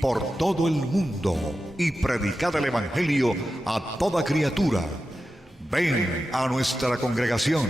por todo el mundo y predicad el Evangelio a toda criatura. Ven a nuestra congregación,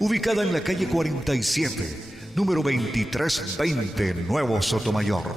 ubicada en la calle 47, número 2320, Nuevo Sotomayor.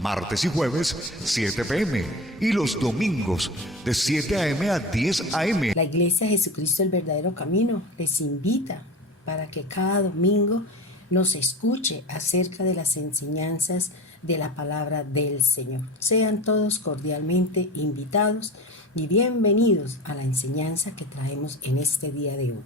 Martes y jueves, 7 p.m. y los domingos, de 7 a.m. a 10 a.m. La Iglesia Jesucristo el Verdadero Camino les invita para que cada domingo nos escuche acerca de las enseñanzas de la palabra del Señor. Sean todos cordialmente invitados y bienvenidos a la enseñanza que traemos en este día de hoy.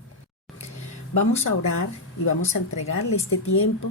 Vamos a orar y vamos a entregarle este tiempo,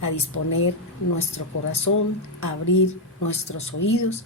a disponer nuestro corazón, a abrir nuestros oídos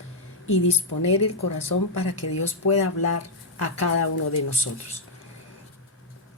y disponer el corazón para que Dios pueda hablar a cada uno de nosotros.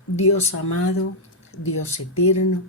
Dios amado, Dios eterno,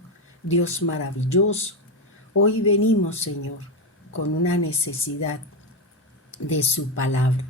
Dios maravilloso, hoy venimos, Señor, con una necesidad de su palabra.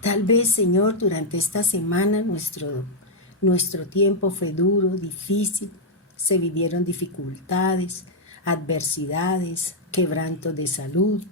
Tal vez, Señor, durante esta semana nuestro tiempo fue duro, difícil, se vivieron dificultades, adversidades, quebrantos de salud,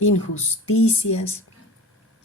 injusticias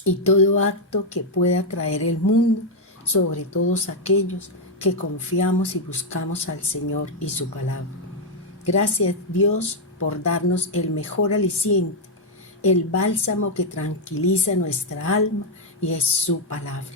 y todo acto que pueda traer el mundo sobre todos aquellos que confiamos y buscamos al Señor y su palabra. Gracias, Dios, por darnos el mejor aliciente, el bálsamo que tranquiliza nuestra alma, y es su palabra.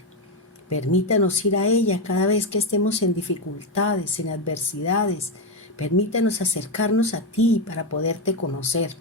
Permítanos ir a ella cada vez que estemos en dificultades, en adversidades. Permítanos acercarnos a ti para poderte conocer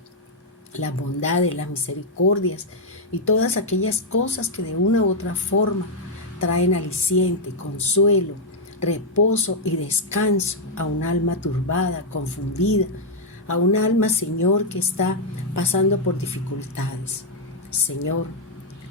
las bondades, las misericordias y todas aquellas cosas que de una u otra forma traen aliciente, consuelo, reposo y descanso a un alma turbada, confundida, a un alma, Señor, que está pasando por dificultades. Señor,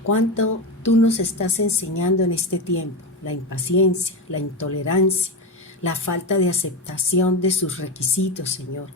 cuánto tú nos estás enseñando en este tiempo, la impaciencia, la intolerancia, la falta de aceptación de sus requisitos, Señor,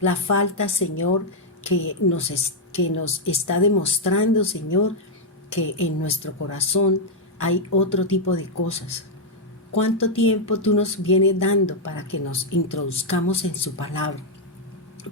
la falta, Señor, que nos está demostrando, Señor, que en nuestro corazón hay otro tipo de cosas. ¿Cuánto tiempo tú nos vienes dando para que nos introduzcamos en su palabra,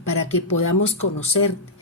para que podamos conocerte?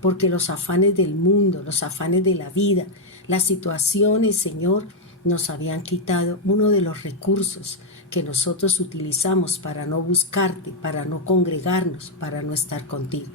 Porque los afanes del mundo, los afanes de la vida, las situaciones, Señor, nos habían quitado uno de los recursos que nosotros utilizamos para no buscarte, para no congregarnos, para no estar contigo.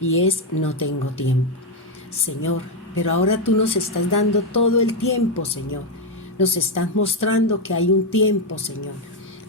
Y es: no tengo tiempo. Señor, pero ahora tú nos estás dando todo el tiempo, Señor. Nos estás mostrando que hay un tiempo, Señor.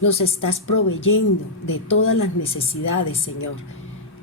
Nos estás proveyendo de todas las necesidades, Señor.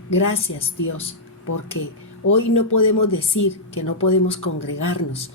Gracias, Dios, porque hoy no podemos decir que no podemos congregarnos,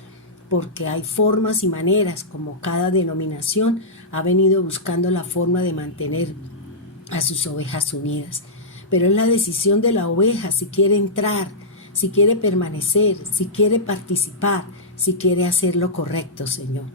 porque hay formas y maneras como cada denominación ha venido buscando la forma de mantener a sus ovejas unidas. Pero es la decisión de la oveja si quiere entrar, si quiere permanecer, si quiere participar, si quiere hacer lo correcto, Señor.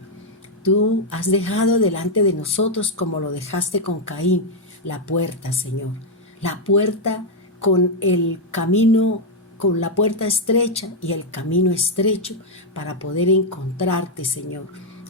Tú has dejado delante de nosotros, como lo dejaste con Caín, la puerta, Señor. La puerta con el camino, con la puerta estrecha y el camino estrecho para poder encontrarte, Señor,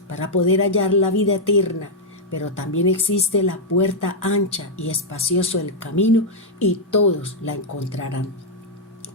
para poder hallar la vida eterna. Pero también existe la puerta ancha y espacioso el camino, y todos la encontrarán.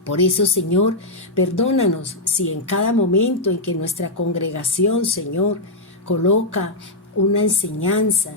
Por eso, Señor, perdónanos si en cada momento en que nuestra congregación, Señor, coloca una enseñanza,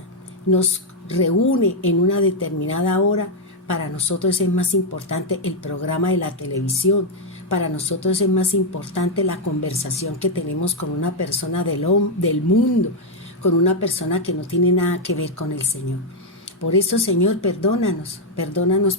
nos reúne en una determinada hora, para nosotros es más importante el programa de la televisión, para nosotros es más importante la conversación que tenemos con una persona del mundo, con una persona que no tiene nada que ver con el Señor. Por eso, Señor, perdónanos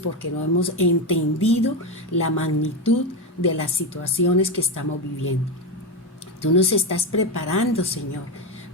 porque no hemos entendido la magnitud de las situaciones que estamos viviendo. Tú nos estás preparando, Señor,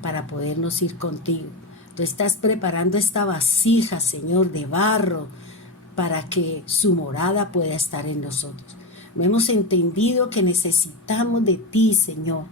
para podernos ir contigo. Tú estás preparando esta vasija, Señor, de barro, para que su morada pueda estar en nosotros. No hemos entendido que necesitamos de ti, Señor.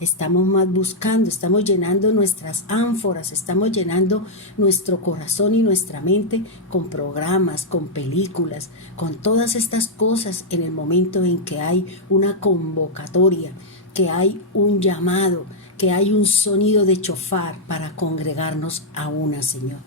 Estamos más buscando, estamos llenando nuestras ánforas, estamos llenando nuestro corazón y nuestra mente con programas, con películas, con todas estas cosas en el momento en que hay una convocatoria, que hay un llamado, que hay un sonido de chofar para congregarnos a una, Señor.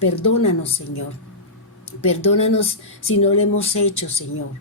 Perdónanos, Señor. Perdónanos si no lo hemos hecho, Señor.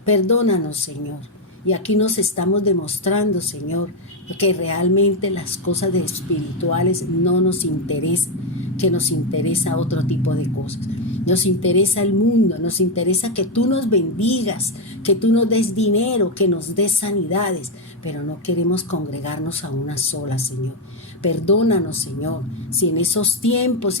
Perdónanos, Señor. Y aquí nos estamos demostrando, Señor, que realmente las cosas de espirituales no nos interesan, que nos interesa otro tipo de cosas. Nos interesa el mundo, nos interesa que tú nos bendigas, que tú nos des dinero, que nos des sanidades, pero no queremos congregarnos a una sola, Señor. Perdónanos, Señor, si en esos tiempos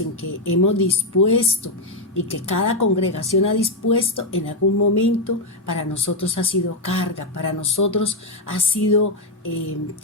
en que hemos dispuesto y que cada congregación ha dispuesto en algún momento, para nosotros ha sido carga, para nosotros ha sido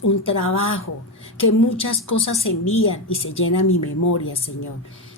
un trabajo, que muchas cosas se envían y se llena mi memoria, Señor.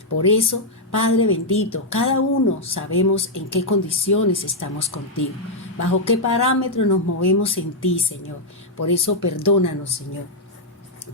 Por eso, Padre bendito, cada uno sabemos en qué condiciones estamos contigo, bajo qué parámetros nos movemos en ti, Señor. Por eso, perdónanos, Señor.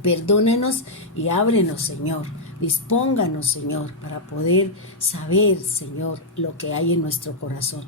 Perdónanos y ábrenos, Señor. Dispónganos, Señor, para poder saber, Señor, lo que hay en nuestro corazón.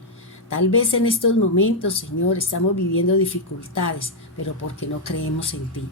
Tal vez en estos momentos, Señor, estamos viviendo dificultades, pero porque no creemos en ti.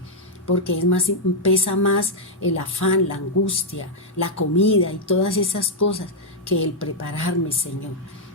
Porque pesa más el afán, la angustia, la comida y todas esas cosas que el prepararme, Señor.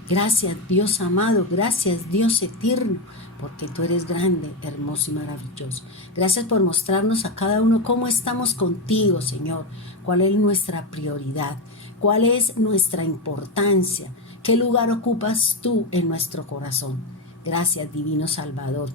Gracias, Dios amado, gracias, Dios eterno, porque tú eres grande, hermoso y maravilloso. Gracias por mostrarnos a cada uno cómo estamos contigo, Señor, cuál es nuestra prioridad, cuál es nuestra importancia, qué lugar ocupas tú en nuestro corazón. Gracias, divino Salvador.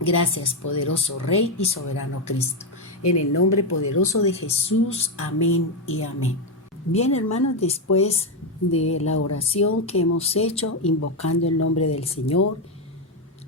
Gracias, poderoso Rey y soberano Cristo. En el nombre poderoso de Jesús, amén y amén. Bien, hermanos, después de la oración que hemos hecho, invocando el nombre del Señor,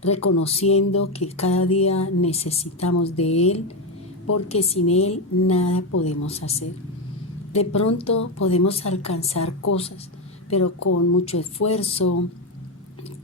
reconociendo que cada día necesitamos de Él, porque sin Él nada podemos hacer. De pronto podemos alcanzar cosas, pero con mucho esfuerzo,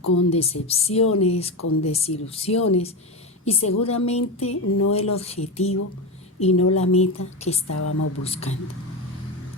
con decepciones, con desilusiones, y seguramente no el objetivo y no la meta que estábamos buscando.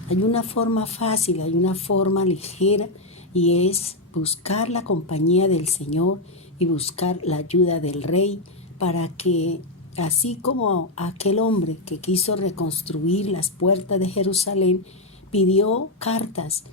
Hay una forma fácil, hay una forma ligera, y es buscar la compañía del Señor y buscar la ayuda del Rey, para que, así como aquel hombre que quiso reconstruir las puertas de Jerusalén, pidió cartas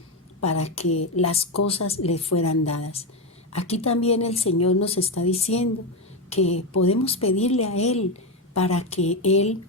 para que las cosas le fueran dadas. Aquí también el Señor nos está diciendo que podemos pedirle a Él para que Él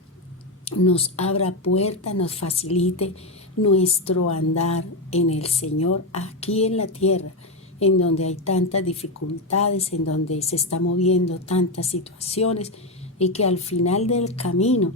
nos abra puertas, nos facilite nuestro andar en el Señor aquí en la tierra, en donde hay tantas dificultades, en donde se está moviendo tantas situaciones, y que al final del camino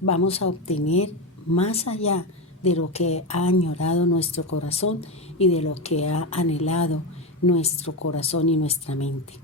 vamos a obtener más allá de lo que ha añorado nuestro corazón y de lo que ha anhelado nuestro corazón y nuestra mente.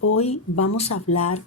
Hoy vamos a hablar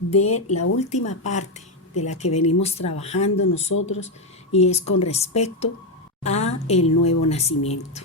de la última parte de la que venimos trabajando nosotros, y es con respecto a el nuevo nacimiento.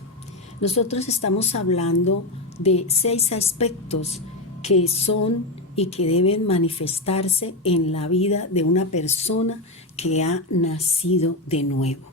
Nosotros estamos hablando de 6 aspectos que son y que deben manifestarse en la vida de una persona que ha nacido de nuevo.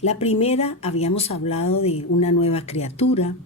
La primera, habíamos hablado de una nueva criatura,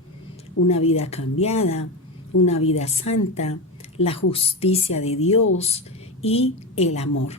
una vida cambiada, una vida santa, la justicia de Dios y el amor.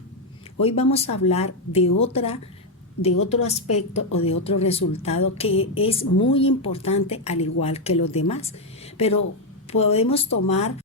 Hoy vamos a hablar de otro aspecto o de otro resultado que es muy importante, al igual que los demás, pero podemos tomar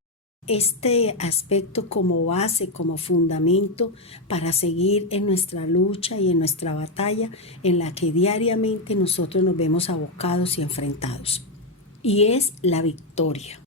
este aspecto como base, como fundamento para seguir en nuestra lucha y en nuestra batalla en la que diariamente nosotros nos vemos abocados y enfrentados. Y es la victoria.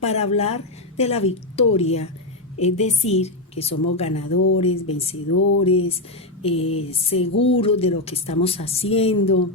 Para hablar de la victoria, es decir, que somos ganadores, vencedores, seguros de lo que estamos haciendo,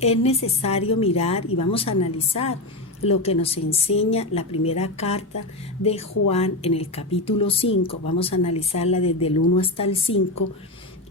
es necesario mirar y vamos a analizar lo que nos enseña la primera carta de Juan en el capítulo 5. Vamos a analizarla desde el 1 hasta el 5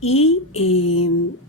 y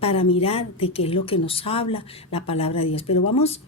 para mirar de qué es lo que nos habla la palabra de Dios. Pero vamos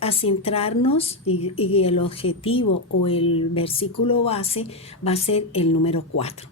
a centrarnos y el objetivo o el versículo base va a ser el número 4.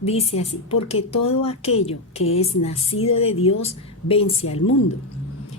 Dice así: porque todo aquello que es nacido de Dios vence al mundo.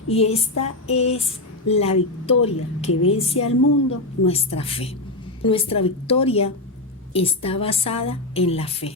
Y esta es la victoria que vence al mundo, nuestra fe. Nuestra victoria está basada en la fe.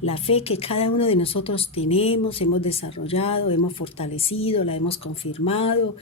La fe que cada uno de nosotros tenemos, hemos desarrollado, hemos fortalecido, la hemos confirmado.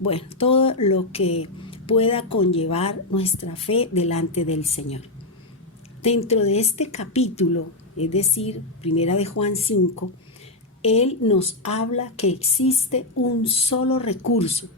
Bueno, todo lo que pueda conllevar nuestra fe delante del Señor. Dentro de este capítulo, es decir, Primera de Juan 5, él nos habla que existe un solo recurso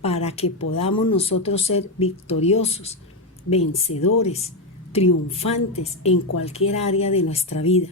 para que podamos nosotros ser victoriosos, vencedores, triunfantes en cualquier área de nuestra vida,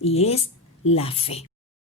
y es la fe.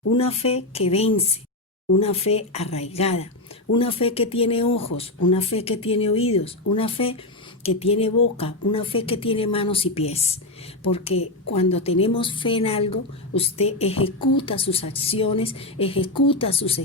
Una fe que vence, una fe arraigada, una fe que tiene ojos, una fe que tiene oídos, una fe que tiene boca, una fe que tiene manos y pies. Porque cuando tenemos fe en algo, usted ejecuta sus acciones, ejecuta sus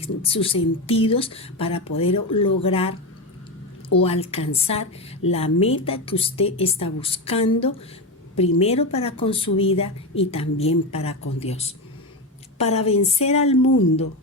sentidos para poder lograr o alcanzar la meta que usted está buscando, primero para con su vida y también para con Dios. Para vencer al mundo,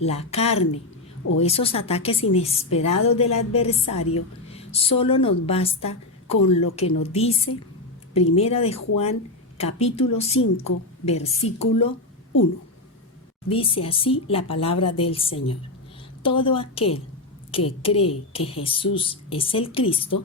la carne o esos ataques inesperados del adversario, solo nos basta con lo que nos dice Primera de Juan, capítulo 5, versículo 1. Dice así la palabra del Señor: todo aquel que cree que Jesús es el Cristo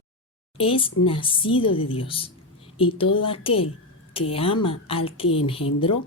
es nacido de Dios, y todo aquel que ama al que engendró,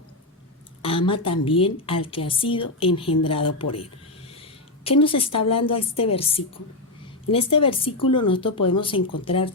ama también al que ha sido engendrado por él. ¿Qué nos está hablando este versículo? En este versículo nosotros podemos encontrar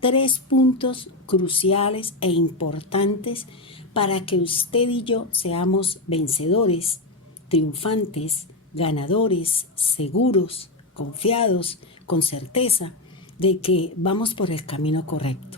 3 puntos cruciales e importantes para que usted y yo seamos vencedores, triunfantes, ganadores, seguros, confiados, con certeza de que vamos por el camino correcto.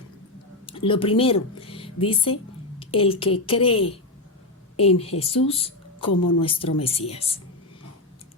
Lo primero, dice, el que cree en Jesús como nuestro Mesías.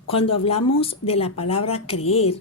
Cuando hablamos de la palabra creer,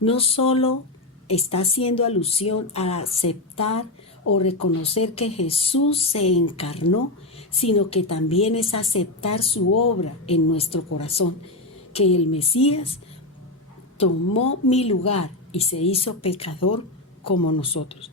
no solo está haciendo alusión a aceptar o reconocer que Jesús se encarnó, sino que también es aceptar su obra en nuestro corazón, que el Mesías tomó mi lugar y se hizo pecador como nosotros.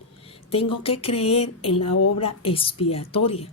Tengo que creer en la obra expiatoria.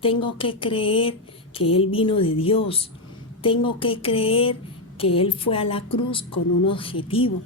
Tengo que creer que Él vino de Dios. Tengo que creer que Él fue a la cruz con un objetivo,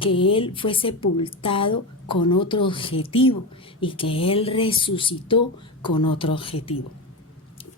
que Él fue sepultado con otro objetivo y que Él resucitó con otro objetivo.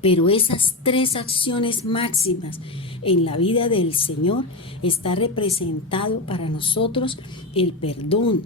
Pero esas 3 acciones máximas en la vida del Señor está representado para nosotros el perdón,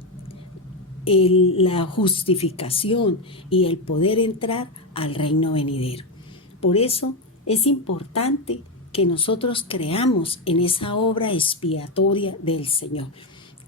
la justificación y el poder entrar al reino venidero. Por eso es importante que nosotros creamos en esa obra expiatoria del Señor,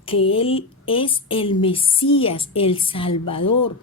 que Él es el Mesías, el Salvador,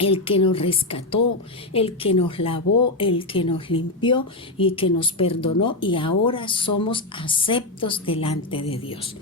el que nos rescató, el que nos lavó, el que nos limpió y que nos perdonó, y ahora somos aceptos delante de Dios.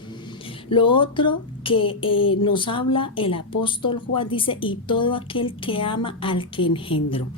Lo otro que nos habla el apóstol Juan, dice, y todo aquel que ama al que engendró.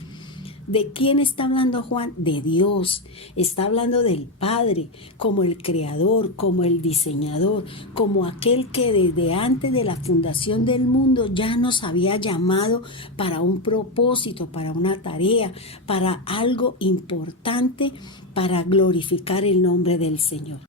¿De quién está hablando Juan? De Dios. Está hablando del Padre, como el creador, como el diseñador, como aquel que desde antes de la fundación del mundo ya nos había llamado para un propósito, para una tarea, para algo importante, para glorificar el nombre del Señor.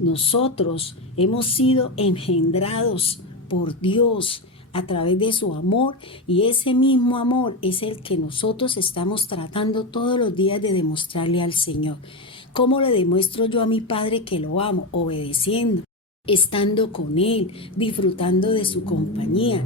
Nosotros hemos sido engendrados por Dios a través de su amor, y ese mismo amor es el que nosotros estamos tratando todos los días de demostrarle al Señor. ¿Cómo le demuestro yo a mi Padre que lo amo? Obedeciendo, estando con Él, disfrutando de su compañía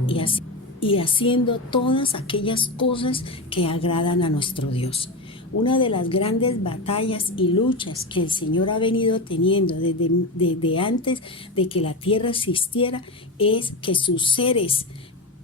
y haciendo todas aquellas cosas que agradan a nuestro Dios. Una de las grandes batallas y luchas que el Señor ha venido teniendo desde antes de que la tierra existiera es que sus seres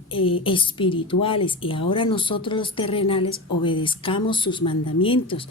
espirituales y ahora nosotros los terrenales obedezcamos sus mandamientos,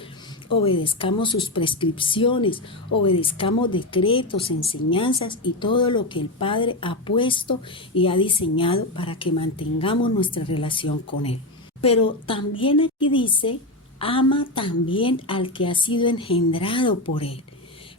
obedezcamos sus prescripciones, obedezcamos decretos, enseñanzas y todo lo que el Padre ha puesto y ha diseñado para que mantengamos nuestra relación con Él. Pero también aquí dice, ama también al que ha sido engendrado por Él.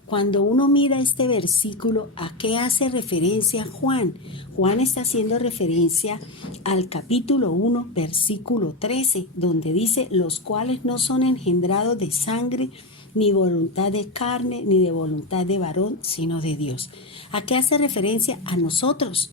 Cuando uno mira este versículo, ¿a qué hace referencia Juan? Juan está haciendo referencia al capítulo 1, versículo 13, donde dice, los cuales no son engendrados de sangre, ni voluntad de carne, ni de voluntad de varón, sino de Dios. ¿A qué hace referencia? A nosotros.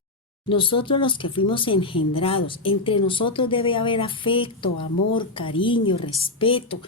Nosotros los que fuimos engendrados, entre nosotros debe haber afecto, amor, cariño, respeto.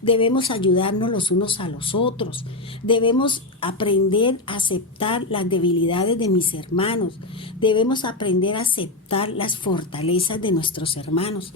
Debemos ayudarnos los unos a los otros. Debemos aprender a aceptar las debilidades de mis hermanos. Debemos aprender a aceptar las fortalezas de nuestros hermanos.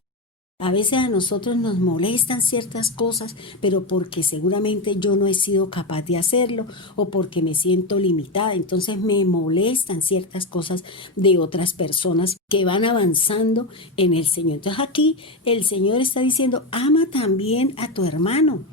A veces a nosotros nos molestan ciertas cosas, pero porque seguramente yo no he sido capaz de hacerlo o porque me siento limitada. Entonces me molestan ciertas cosas de otras personas que van avanzando en el Señor. Entonces aquí el Señor está diciendo, ama también a tu hermano.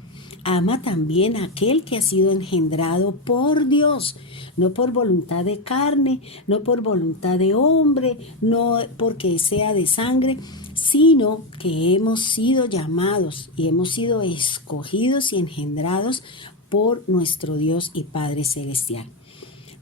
Ama también a aquel que ha sido engendrado por Dios, no por voluntad de carne, no por voluntad de hombre, no porque sea de sangre, sino que hemos sido llamados y hemos sido escogidos y engendrados por nuestro Dios y Padre Celestial.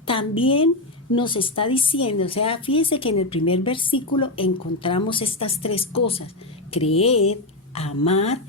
También nos está diciendo, o sea, fíjese que en el primer versículo encontramos estas tres cosas: creer, amar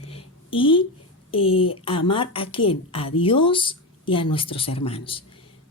y amar ¿a quién? A Dios y a nuestros hermanos.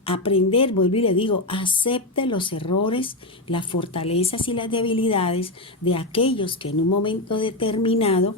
Aprender, vuelvo y le digo, acepte los errores, las fortalezas y las debilidades de aquellos que en un momento determinado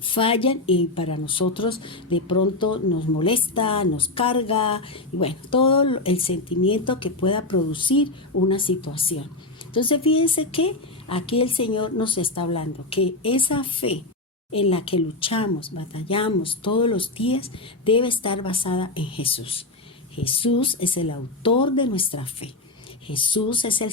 fallan y para nosotros de pronto nos molesta, nos carga, y bueno, todo el sentimiento que pueda producir una situación. Entonces fíjense que aquí el Señor nos está hablando que esa fe en la que luchamos, batallamos todos los días, debe estar basada en Jesús. Jesús es el autor de nuestra fe. Jesús es el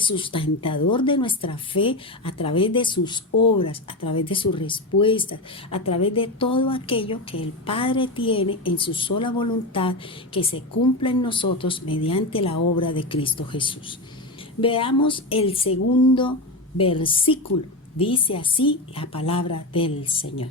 sustentador de nuestra fe a través de sus obras, a través de sus respuestas, a través de todo aquello que el Padre tiene en su sola voluntad que se cumpla en nosotros mediante la obra de Cristo Jesús. Veamos el segundo versículo. Dice así la palabra del Señor.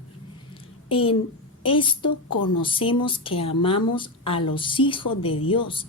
En esto conocemos que amamos a los hijos de Dios,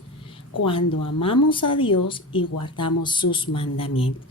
cuando amamos a Dios y guardamos sus mandamientos.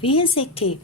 Fíjense que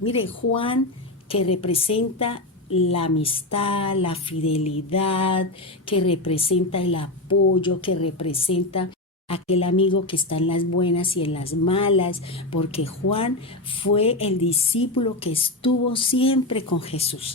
mire, Juan, que representa la amistad, la fidelidad, que representa el apoyo, que representa aquel amigo que está en las buenas y en las malas, porque Juan fue el discípulo que estuvo siempre con Jesús.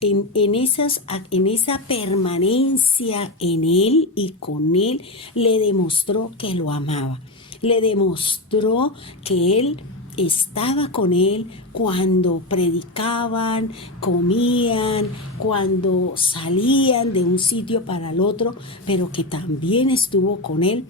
En esa permanencia en Él y con Él, le demostró que lo amaba. Le demostró que Él estaba con Él cuando predicaban, comían, cuando salían de un sitio para el otro, pero que también estuvo con Él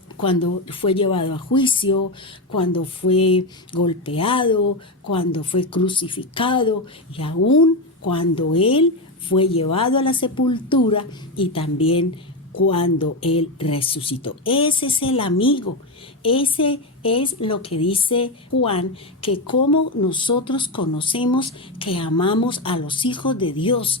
cuando fue llevado a juicio, cuando fue golpeado, cuando fue crucificado y aún cuando Él fue llevado a la sepultura y también cuando Él resucitó. Ese es el amigo, ese es lo que dice Juan, que como nosotros conocemos que amamos a los hijos de Dios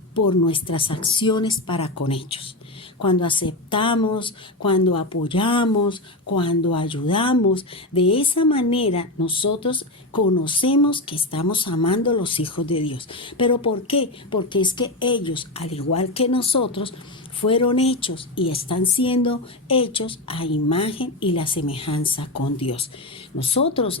por nuestras acciones para con ellos. Cuando aceptamos, cuando apoyamos, cuando ayudamos, de esa manera nosotros conocemos que estamos amando a los hijos de Dios. ¿Pero por qué? Porque es que ellos, al igual que nosotros, fueron hechos y están siendo hechos a imagen y la semejanza con Dios. Nosotros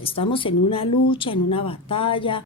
estamos en una lucha, en una batalla,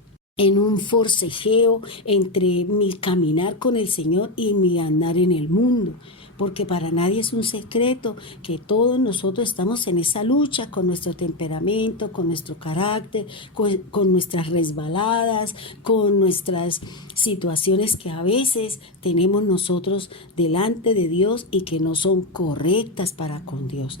en un forcejeo entre mi caminar con el Señor y mi andar en el mundo, porque para nadie es un secreto que todos nosotros estamos en esa lucha con nuestro temperamento, con nuestro carácter, con nuestras resbaladas, con nuestras situaciones que a veces tenemos nosotros delante de Dios y que no son correctas para con Dios.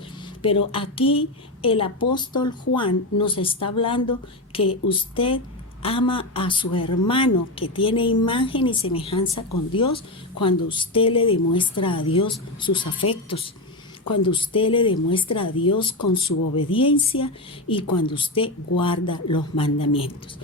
Pero aquí el apóstol Juan nos está hablando que usted ama a su hermano que tiene imagen y semejanza con Dios cuando usted le demuestra a Dios sus afectos, cuando usted le demuestra a Dios con su obediencia y cuando usted guarda los mandamientos.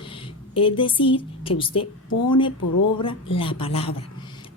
Es decir, que usted pone por obra la palabra,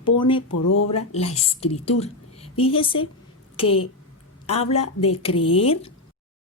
pone por obra la escritura. Fíjese que habla de creer,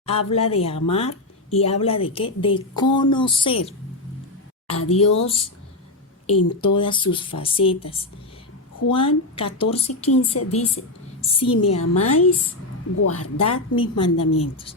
habla de amar y habla de ¿qué? De conocer a Dios en todas sus facetas. Juan 14:15 dice: si me amáis, guardad mis mandamientos.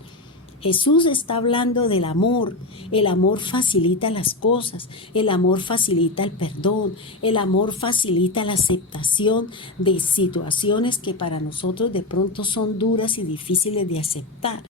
Jesús está hablando del amor. El amor facilita las cosas, el amor facilita el perdón, el amor facilita la aceptación de situaciones que para nosotros de pronto son duras y difíciles de aceptar.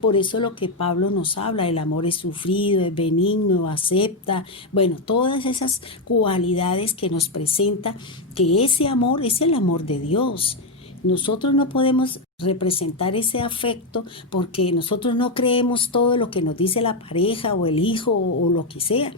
Por eso lo que Pablo nos habla, el amor es sufrido, es benigno, acepta, bueno, todas esas cualidades que nos presenta que ese amor es el amor de Dios. Nosotros no podemos representar ese afecto porque nosotros no creemos todo lo que nos dice la pareja o el hijo o lo que sea.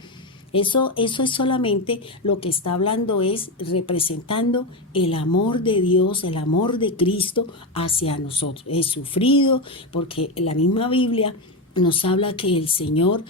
Eso es solamente lo que está hablando, es representando el amor de Dios, el amor de Cristo hacia nosotros. Es sufrido porque la misma Biblia nos habla que el Señor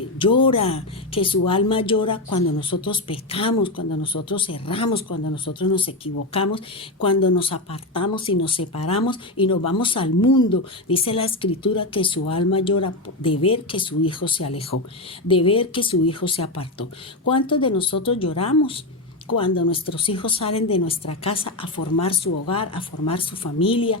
llora, que su alma llora cuando nosotros pecamos, cuando nosotros erramos, cuando nosotros nos equivocamos, cuando nos apartamos y nos separamos y nos vamos al mundo. Dice la Escritura que su alma llora de ver que su hijo se alejó, de ver que su hijo se apartó. ¿Cuántos de nosotros lloramos cuando nuestros hijos salen de nuestra casa a formar su hogar, a formar su familia,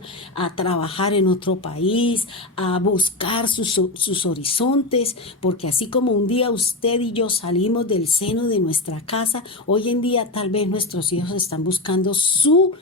a trabajar en otro país, a buscar sus horizontes? Porque así como un día usted y yo salimos del seno de nuestra casa, hoy en día tal vez nuestros hijos están buscando su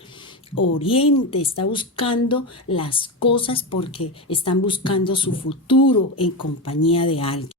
oriente, está buscando las cosas porque están buscando su futuro en compañía de alguien.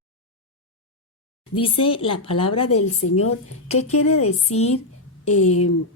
Dice la palabra del Señor, ¿qué quiere decir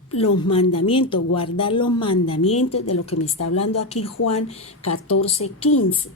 los mandamientos? Guardar los mandamientos, de lo que me está hablando aquí Juan 14:15.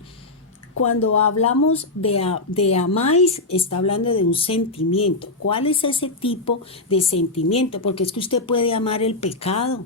Cuando hablamos de amáis, está hablando de un sentimiento. ¿Cuál es ese tipo de sentimiento? Porque es que usted puede amar el pecado,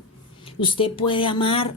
usted puede amar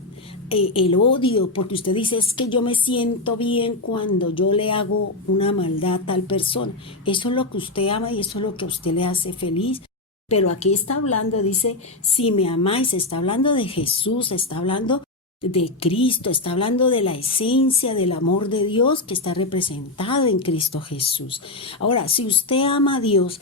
el odio, porque usted dice, es que yo me siento bien cuando yo le hago una maldad a tal persona. Eso es lo que usted ama y eso es lo que a usted le hace feliz. Pero aquí está hablando, dice, si me amáis, está hablando de Jesús, está hablando de Cristo, está hablando de la esencia del amor de Dios que está representado en Cristo Jesús. Ahora, si usted ama a Dios,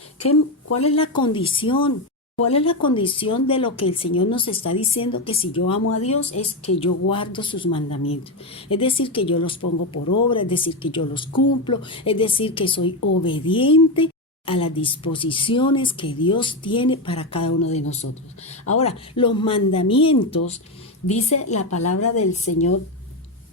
¿cuál es la condición? ¿Cuál es la condición de lo que el Señor nos está diciendo? Que si yo amo a Dios es que yo guardo sus mandamientos. Es decir, que yo los pongo por obra, es decir, que yo los cumplo, es decir, que soy obediente a las disposiciones que Dios tiene para cada uno de nosotros. Ahora, los mandamientos, dice la palabra del Señor,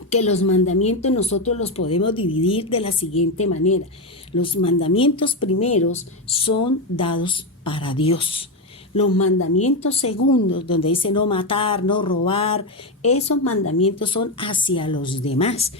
que los mandamientos nosotros los podemos dividir de la siguiente manera. Los mandamientos primeros son dados para Dios. Los mandamientos segundos, donde dice no matar, no robar, esos mandamientos son hacia los demás.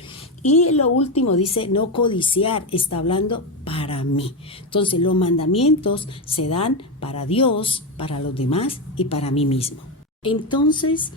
Y lo último dice no codiciar, está hablando para mí. Entonces los mandamientos se dan para Dios, para los demás y para mí mismo. Entonces,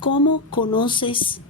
¿cómo conoces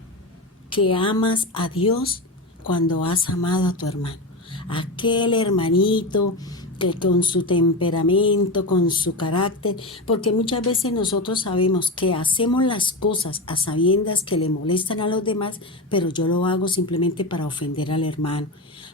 que amas a Dios? Cuando has amado a tu hermano, aquel hermanito que con su temperamento, con su carácter, porque muchas veces nosotros sabemos que hacemos las cosas a sabiendas que le molestan a los demás, pero yo lo hago simplemente para ofender al hermano,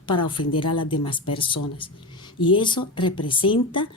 para ofender a las demás personas. Y eso representa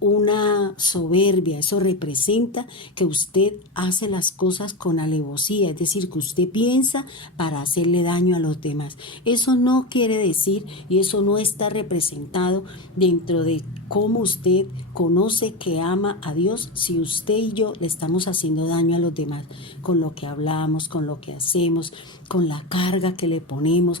una soberbia, eso representa que usted hace las cosas con alevosía, es decir, que usted piensa para hacerle daño a los demás. Eso no quiere decir y eso no está representado dentro de cómo usted conoce que ama a Dios si usted y yo le estamos haciendo daño a los demás, con lo que hablamos, con lo que hacemos, con la carga que le ponemos,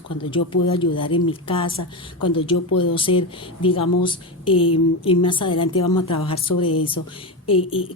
cuando yo puedo ayudar en mi casa, cuando yo puedo ser, digamos, y más adelante vamos a trabajar sobre eso,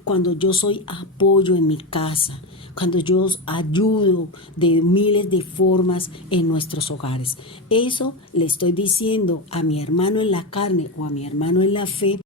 cuando yo soy apoyo en mi casa, cuando yo ayudo de miles de formas en nuestros hogares. Eso le estoy diciendo a mi hermano en la carne o a mi hermano en la fe,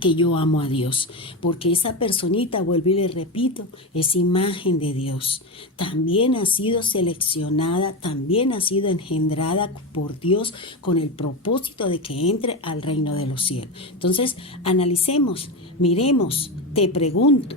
que yo amo a Dios, porque esa personita, vuelvo y le repito, es imagen de Dios. También ha sido seleccionada, también ha sido engendrada por Dios con el propósito de que entre al reino de los cielos. Entonces, analicemos, miremos, te pregunto,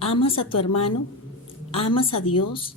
¿amas a tu hermano? ¿Amas a Dios?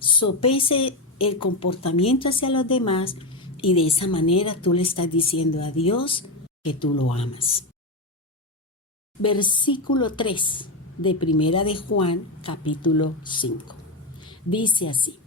Sopese el comportamiento hacia los demás y de esa manera tú le estás diciendo a Dios que tú lo amas. Versículo 3 de Primera de Juan, capítulo 5. Dice así: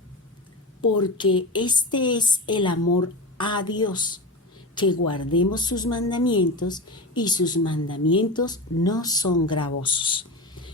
porque este es el amor a Dios, que guardemos sus mandamientos, y sus mandamientos no son gravosos.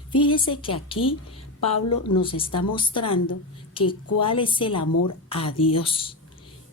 Fíjese que aquí Pablo nos está mostrando que cuál es el amor a Dios.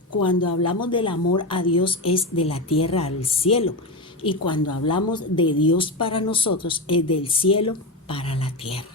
Cuando hablamos del amor a Dios es de la tierra al cielo, y cuando hablamos de Dios para nosotros es del cielo para la tierra.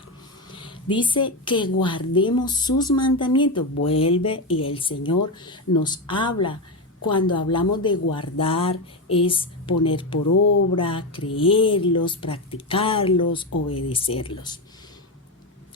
Dice que guardemos sus mandamientos. Vuelve y el Señor nos habla. Cuando hablamos de guardar es poner por obra, creerlos, practicarlos, obedecerlos.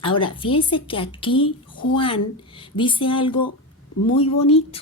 Ahora, fíjese que aquí Juan dice algo muy bonito,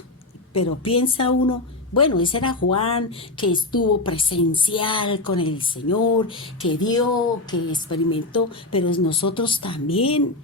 pero piensa uno, bueno, ese era Juan que estuvo presencial con el Señor, que vio, que experimentó, pero nosotros también.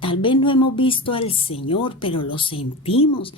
Tal vez no hemos visto al Señor, pero lo sentimos.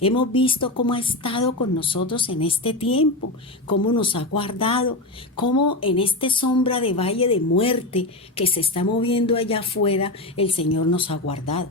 Hemos visto cómo ha estado con nosotros en este tiempo, cómo nos ha guardado, cómo en esta sombra de valle de muerte que se está moviendo allá afuera, el Señor nos ha guardado.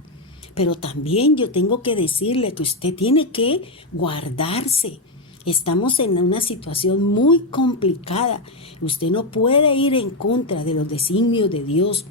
Pero también yo tengo que decirle que usted tiene que guardarse. Estamos en una situación muy complicada. Usted no puede ir en contra de los designios de Dios.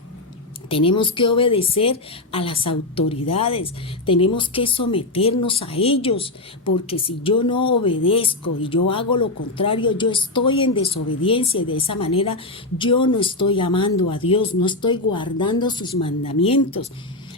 Tenemos que obedecer a las autoridades, tenemos que someternos a ellos, porque si yo no obedezco y yo hago lo contrario, yo estoy en desobediencia y de esa manera yo no estoy amando a Dios, no estoy guardando sus mandamientos,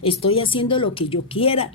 estoy haciendo lo que yo quiera.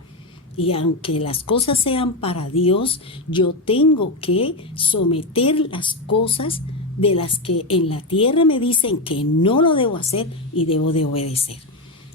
Y aunque las cosas sean para Dios, yo tengo que someter las cosas de las que en la tierra me dicen que no lo debo hacer y debo de obedecer.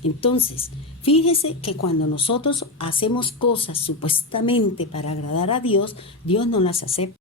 Entonces, fíjese que cuando nosotros hacemos cosas supuestamente para agradar a Dios, Dios no las acepta.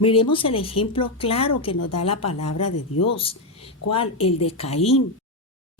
Miremos el ejemplo claro que nos da la palabra de Dios. ¿Cuál? El de Caín.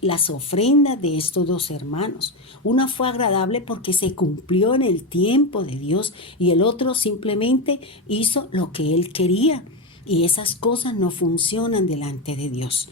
Las ofrendas de estos dos hermanos. Una fue agradable porque se cumplió en el tiempo de Dios y el otro simplemente hizo lo que él quería. Y esas cosas no funcionan delante de Dios.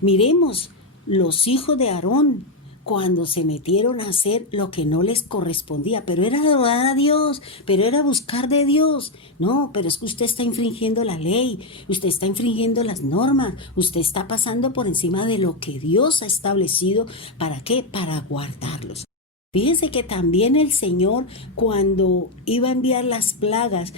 Miremos los hijos de Aarón cuando se metieron a hacer lo que no les correspondía, pero era adorar a Dios, pero era buscar de Dios. No, pero es que usted está infringiendo la ley, usted está infringiendo las normas, usted está pasando por encima de lo que Dios ha establecido. ¿Para qué? Para guardarlos. Fíjense que también el Señor, cuando iba a enviar las plagas,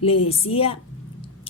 le decía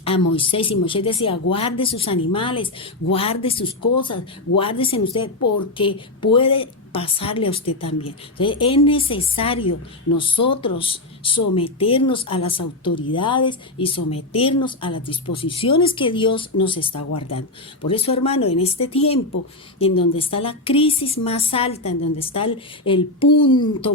a Moisés, y Moisés decía: guarde sus animales, guarde sus cosas, guárdese en usted, porque puede pasarle a usted también. Entonces, es necesario nosotros someternos a las autoridades y someternos a las disposiciones que Dios nos está guardando. Por eso, hermano, en este tiempo en donde está la crisis más alta, en donde está el punto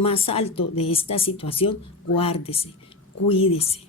más alto de esta situación, guárdese, cuídese.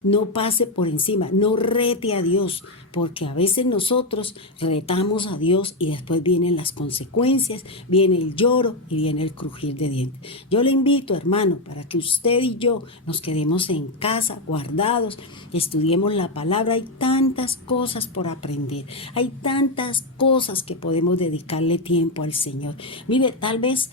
No pase por encima, no rete a Dios, porque a veces nosotros retamos a Dios y después vienen las consecuencias, viene el lloro y viene el crujir de dientes. Yo le invito, hermano, para que usted y yo nos quedemos en casa, guardados, estudiemos la palabra. Hay tantas cosas por aprender, hay tantas cosas que podemos dedicarle tiempo al Señor. Mire, tal vez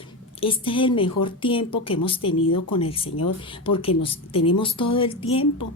este es el mejor tiempo que hemos tenido con el Señor, porque tenemos todo el tiempo.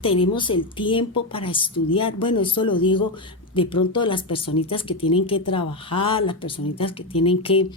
Tenemos el tiempo para estudiar. Bueno, esto lo digo de pronto las personitas que tienen que trabajar, las personitas que tienen que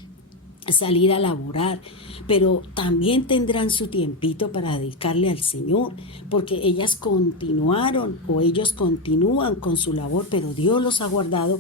salir a laborar, pero también tendrán su tiempito para dedicarle al Señor, porque ellas continuaron o ellos continúan con su labor, pero Dios los ha guardado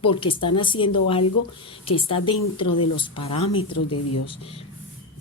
porque están haciendo algo que está dentro de los parámetros de Dios.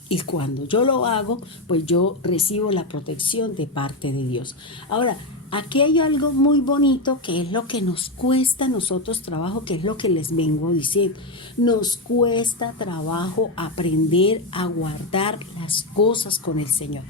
Y cuando yo lo hago, pues yo recibo la protección de parte de Dios. Ahora, aquí hay algo muy bonito que es lo que nos cuesta a nosotros trabajo, que es lo que les vengo diciendo. Nos cuesta trabajo aprender a guardar las cosas con el Señor.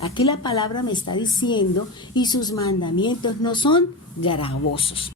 Aquí la palabra me está diciendo, y sus mandamientos no son gravosos.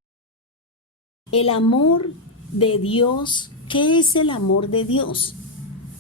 El amor de Dios, ¿qué es el amor de Dios?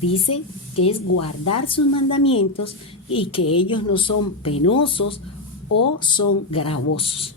Dice que es guardar sus mandamientos y que ellos no son penosos o son gravosos.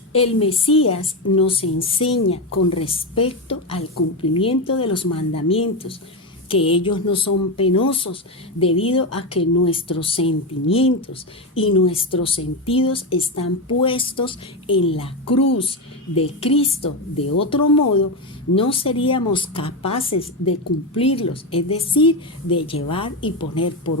El Mesías nos enseña con respecto al cumplimiento de los mandamientos que ellos no son penosos, debido a que nuestros sentimientos y nuestros sentidos están puestos en la cruz de Cristo. De otro modo, no seríamos capaces de cumplirlos, es decir, de llevar y poner por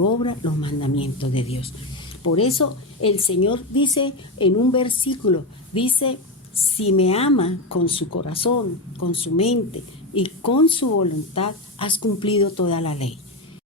obra los mandamientos de Dios. Por eso el Señor dice en un versículo, dice: si me ama con su corazón, con su mente y con su voluntad, has cumplido toda la ley.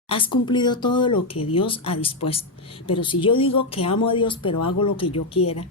Has cumplido todo lo que Dios ha dispuesto. Pero si yo digo que amo a Dios, pero hago lo que yo quiera,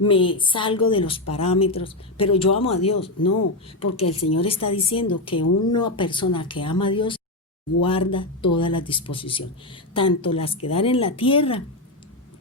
me salgo de los parámetros, pero yo amo a Dios. No, porque el Señor está diciendo que una persona que ama a Dios guarda todas las disposiciones, tanto las que dan en la tierra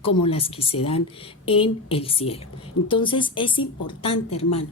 como las que se dan en el cielo. Entonces es importante, hermano,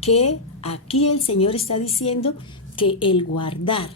que aquí el Señor está diciendo que el guardar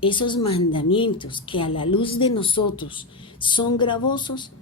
esos mandamientos que a la luz de nosotros son gravosos.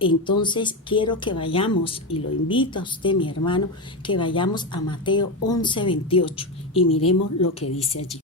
Entonces quiero que vayamos, y lo invito a usted, mi hermano, que vayamos a Mateo 11:28 y miremos lo que dice allí.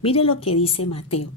Mire lo que dice Mateo.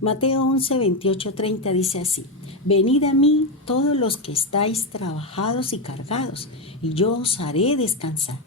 Mateo 11:28-30 dice así: venid a mí todos los que estáis trabajados y cargados, y yo os haré descansar.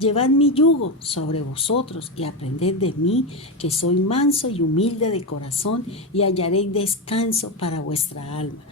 Llevad mi yugo sobre vosotros y aprended de mí, que soy manso y humilde de corazón, y hallaréis descanso para vuestra alma.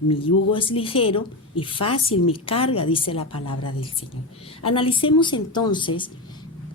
Mi yugo es ligero y fácil mi carga, dice la palabra del Señor. Analicemos entonces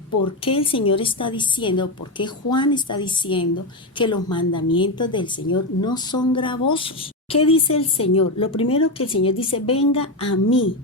por qué el Señor está diciendo, por qué Juan está diciendo que los mandamientos del Señor no son gravosos. ¿Qué dice el Señor? Lo primero que el Señor dice: venga a mí.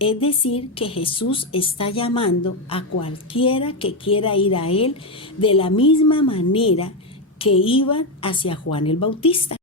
Es decir, que Jesús está llamando a cualquiera que quiera ir a Él de la misma manera que iban hacia Juan el Bautista.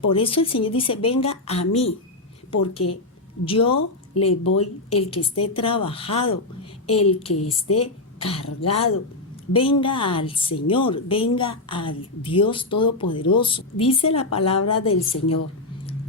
Por eso el Señor dice: venga a mí, porque yo le voy, el que esté trabajado, el que esté cargado, venga al Señor, venga al Dios Todopoderoso. Dice la palabra del Señor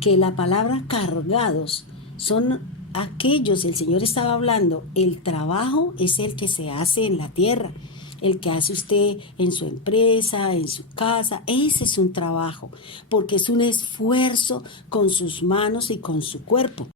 que la palabra cargados son aquellos, el Señor estaba hablando, el trabajo es el que se hace en la tierra, el que hace usted en su empresa, en su casa. Ese es un trabajo, porque es un esfuerzo con sus manos y con su cuerpo.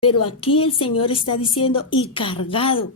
Pero aquí el Señor está diciendo: y cargado.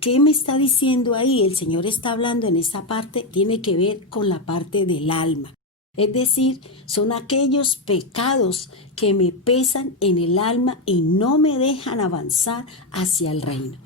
¿Qué me está diciendo ahí? El Señor está hablando en esa parte, tiene que ver con la parte del alma. Es decir, son aquellos pecados que me pesan en el alma y no me dejan avanzar hacia el reino.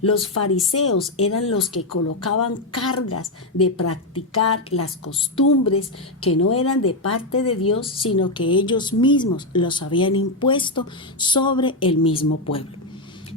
Los fariseos eran los que colocaban cargas de practicar las costumbres que no eran de parte de Dios, sino que ellos mismos los habían impuesto sobre el mismo pueblo.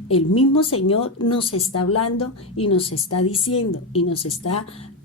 El mismo Señor nos está hablando y nos está diciendo,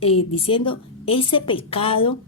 diciendo ese pecado,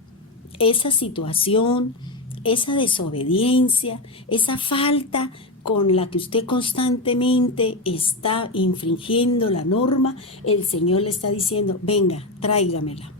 esa situación, esa desobediencia, esa falta con la que usted constantemente está infringiendo la norma, el Señor le está diciendo: venga, tráigamela.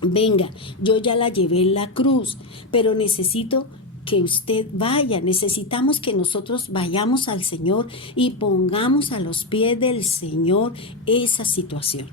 Venga, yo ya la llevé en la cruz, pero necesito que usted vaya. Necesitamos que nosotros vayamos al Señor y pongamos a los pies del Señor esa situación.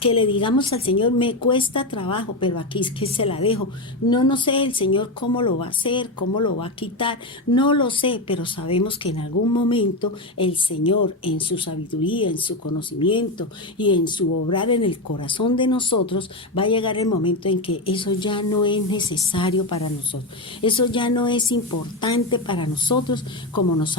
Que le digamos al Señor: me cuesta trabajo, pero aquí es que se la dejo. No sé el Señor cómo lo va a hacer, cómo lo va a quitar, no lo sé, pero sabemos que en algún momento el Señor, en su sabiduría, en su conocimiento y en su obrar en el corazón de nosotros, va a llegar el momento en que eso ya no es necesario para nosotros. Eso ya no es importante para nosotros, como nos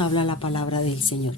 habla la palabra del Señor.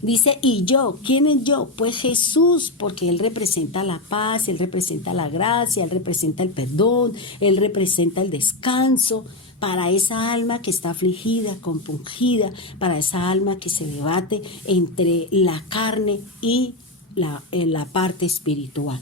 Dice: y yo, ¿quién es yo? Pues Jesús, porque Él representa la paz, Él representa la gracia, Él representa el perdón, Él representa el descanso para esa alma que está afligida, compungida, para esa alma que se debate entre la carne y la parte espiritual.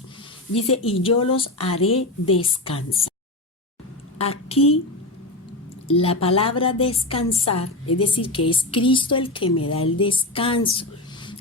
Dice: y yo los haré descansar. Aquí la palabra descansar, es decir, que es Cristo el que me da el descanso.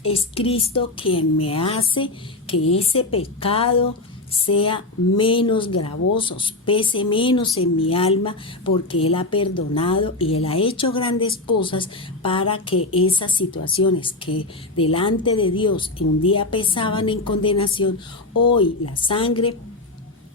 Es Cristo quien me hace que ese pecado sea menos gravoso, pese menos en mi alma, porque Él ha perdonado y Él ha hecho grandes cosas para que esas situaciones que delante de Dios un día pesaban en condenación, hoy la sangre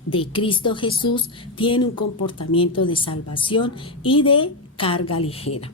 de Cristo Jesús tiene un comportamiento de salvación y de carga ligera.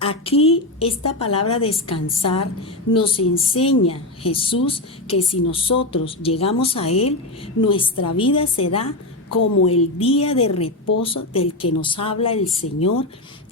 Aquí esta palabra descansar nos enseña Jesús que si nosotros llegamos a Él, nuestra vida será como el día de reposo del que nos habla el Señor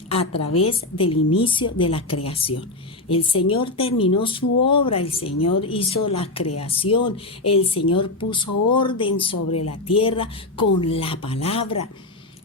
a través del inicio de la creación. El Señor terminó su obra, el Señor hizo la creación, el Señor puso orden sobre la tierra con la palabra.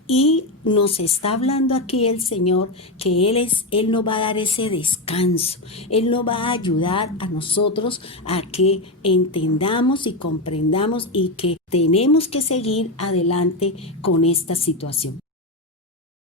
Y nos está hablando aquí el Señor que Él nos va a dar ese descanso. Él nos va a ayudar a nosotros a que entendamos y comprendamos y que tenemos que seguir adelante con esta situación.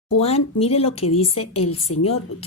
Juan, mire lo que dice el Señor.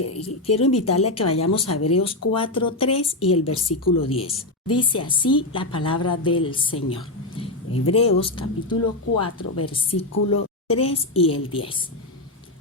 Quiero invitarle a que vayamos a Hebreos 4:3 y el versículo 10. Dice así la palabra del Señor. Hebreos capítulo 4, versículo 3 y el 10.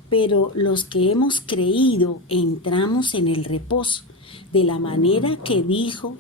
Pero los que hemos creído entramos en el reposo, de la manera que dijo,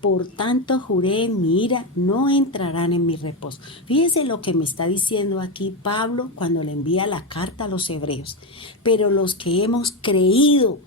por tanto juré en mi ira, no entrarán en mi reposo. Fíjese lo que me está diciendo aquí Pablo cuando le envía la carta a los hebreos. Pero los que hemos creído,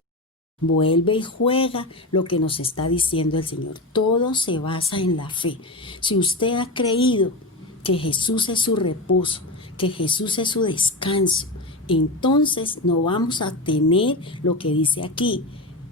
vuelve y juega lo que nos está diciendo el Señor. Todo se basa en la fe. Si usted ha creído que Jesús es su reposo, que Jesús es su descanso, entonces no vamos a tener lo que dice aquí.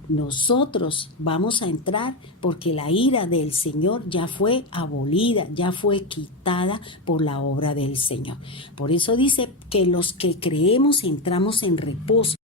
Nosotros vamos a entrar porque la ira del Señor ya fue abolida, ya fue quitada por la obra del Señor. Por eso dice que los que creemos entramos en reposo.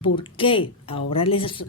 ¿Por qué? Ahora les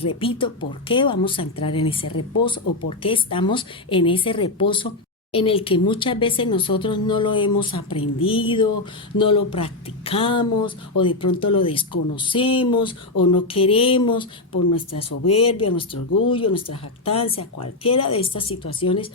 repito, ¿por qué vamos a entrar en ese reposo o por qué estamos en ese reposo en el que muchas veces nosotros no lo hemos aprendido, no lo practicamos o de pronto lo desconocemos o no queremos por nuestra soberbia, nuestro orgullo, nuestra jactancia, cualquiera de estas situaciones?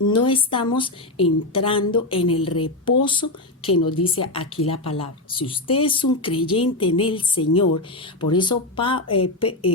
No estamos entrando en el reposo que nos dice aquí la palabra. Si usted es un creyente en el Señor, por eso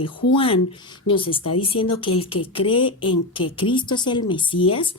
Juan nos está diciendo que el que cree en que Cristo es el Mesías,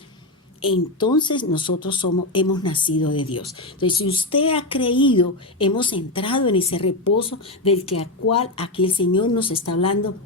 entonces nosotros hemos nacido de Dios. Entonces, si usted ha creído, hemos entrado en ese reposo del cual aquí el Señor nos está hablando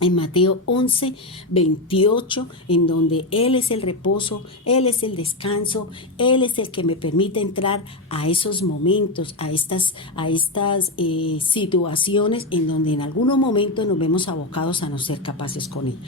en Mateo 11, 28, en donde Él es el reposo, Él es el descanso, Él es el que me permite entrar a esos momentos, a estas situaciones en donde en algunos momentos nos vemos abocados a no ser capaces con Él.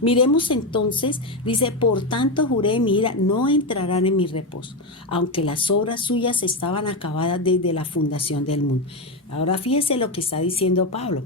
Miremos entonces, dice, por tanto juré en mi ira, no entrarán en mi reposo, aunque las obras suyas estaban acabadas desde la fundación del mundo. Ahora fíjese lo que está diciendo Pablo.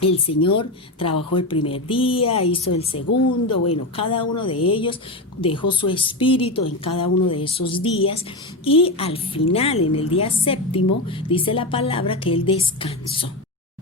El Señor trabajó el primer día, hizo el segundo, bueno, cada uno de ellos dejó su espíritu en cada uno de esos días y al final, en el día séptimo, dice la palabra que Él descansó.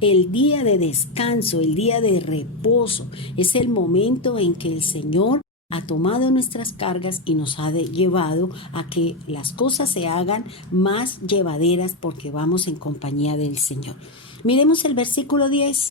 El día de descanso, el día de reposo, es el momento en que el Señor ha tomado nuestras cargas y nos ha llevado a que las cosas se hagan más llevaderas porque vamos en compañía del Señor. Miremos el versículo 10.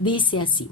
Dice así,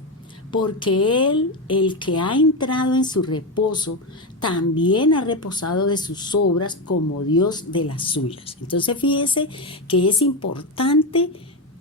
porque Él, el que ha entrado en su reposo, también ha reposado de sus obras como Dios de las suyas. Entonces fíjese que es importante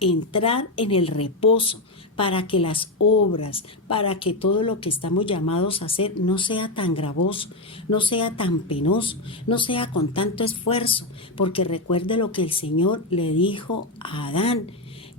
entrar en el reposo para que las obras, para que todo lo que estamos llamados a hacer no sea tan gravoso, no sea tan penoso, no sea con tanto esfuerzo, porque recuerde lo que el Señor le dijo a Adán,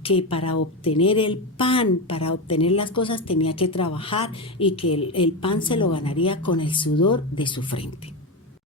que para obtener el pan, para obtener las cosas tenía que trabajar y que el pan se lo ganaría con el sudor de su frente.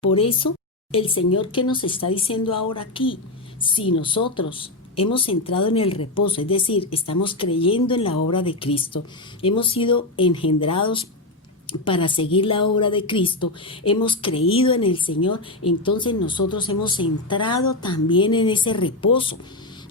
Por eso el Señor que nos está diciendo ahora aquí, si nosotros hemos entrado en el reposo, es decir, estamos creyendo en la obra de Cristo, hemos sido engendrados para seguir la obra de Cristo, hemos creído en el Señor, entonces nosotros hemos entrado también en ese reposo.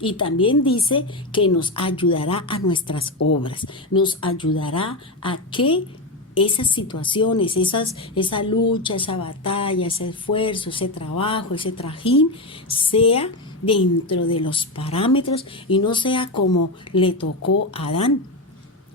Y también dice que nos ayudará a nuestras obras, nos ayudará a que esas situaciones, esa lucha, esa batalla, ese esfuerzo, ese trabajo, ese trajín, sea dentro de los parámetros y no sea como le tocó a Adán,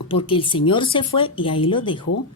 porque el Señor se fue y ahí lo dejó.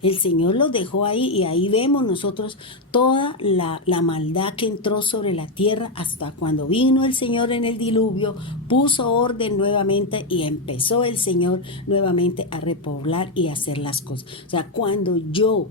El Señor los dejó ahí y ahí vemos nosotros toda la maldad que entró sobre la tierra hasta cuando vino el Señor en el diluvio, puso orden nuevamente y empezó el Señor nuevamente a repoblar y a hacer las cosas. O sea, cuando yo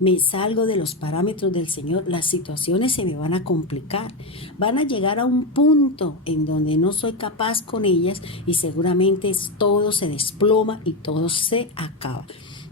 me salgo de los parámetros del Señor, las situaciones se me van a complicar, van a llegar a un punto en donde no soy capaz con ellas y seguramente todo se desploma y todo se acaba.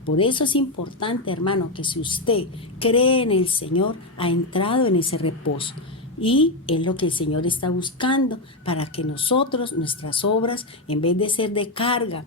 Por eso es importante, hermano, que si usted cree en el Señor, ha entrado en ese reposo. Y es lo que el Señor está buscando para que nosotros, nuestras obras, en vez de ser de carga,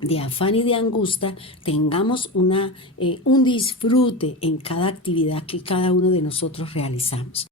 de afán y de angustia, tengamos un disfrute en cada actividad que cada uno de nosotros realizamos.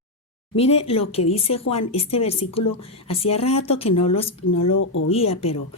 Mire lo que dice Juan, este versículo, hacía rato que no lo oía, pero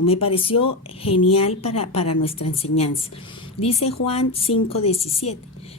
me pareció genial para nuestra enseñanza. Dice Juan 5:17,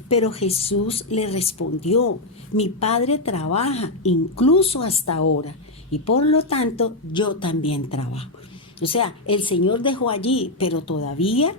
pero Jesús le respondió, mi Padre trabaja incluso hasta ahora, y por lo tanto yo también trabajo. O sea, el Señor dejó allí, pero todavía,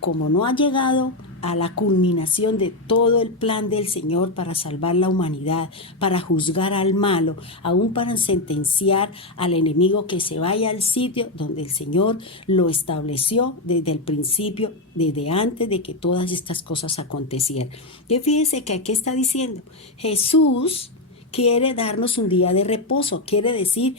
como no ha llegado a la culminación de todo el plan del Señor para salvar la humanidad, para juzgar al malo, aún para sentenciar al enemigo que se vaya al sitio donde el Señor lo estableció desde el principio, desde antes de que todas estas cosas acontecieran. Que fíjese que aquí está diciendo, Jesús quiere darnos un día de reposo, quiere decir,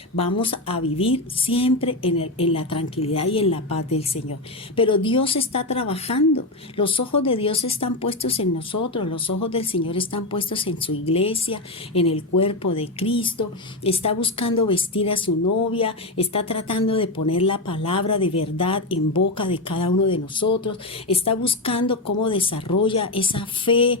vamos a vivir siempre en la tranquilidad y en la paz del Señor. Pero Dios está trabajando, los ojos de Dios están puestos en nosotros, los ojos del Señor están puestos en su iglesia, en el cuerpo de Cristo, está buscando vestir a su novia, está tratando de poner la palabra de verdad en boca de cada uno de nosotros, está buscando cómo desarrolla esa fe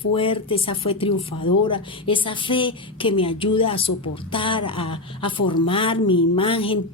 fuerte, esa fe triunfadora, esa fe que me ayuda a soportar, a formar mi imagen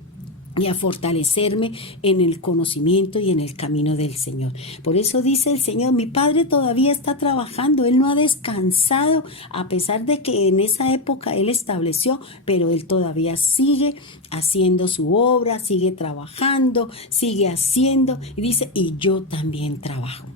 y a fortalecerme en el conocimiento y en el camino del Señor. Por eso dice el Señor, mi Padre todavía está trabajando, Él no ha descansado, a pesar de que en esa época Él estableció, pero Él todavía sigue haciendo su obra, sigue trabajando, sigue haciendo, y dice, y yo también trabajo.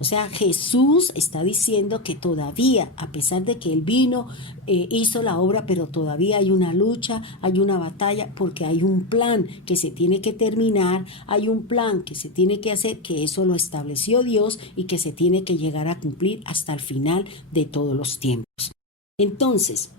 O sea, Jesús está diciendo que todavía, a pesar de que Él vino, hizo la obra, pero todavía hay una lucha, hay una batalla, porque hay un plan que se tiene que terminar, hay un plan que se tiene que hacer, que eso lo estableció Dios y que se tiene que llegar a cumplir hasta el final de todos los tiempos. Entonces,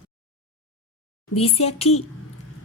dice aquí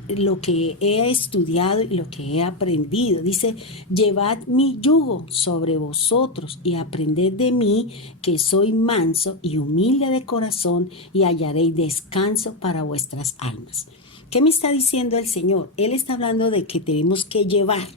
lo que he estudiado y lo que he aprendido. Dice, llevad mi yugo sobre vosotros y aprended de mí, que soy manso y humilde de corazón, y hallaréis descanso para vuestras almas. ¿Qué me está diciendo el Señor? Él está hablando de que tenemos que llevar.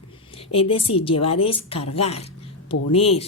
Es decir, llevar es cargar, poner.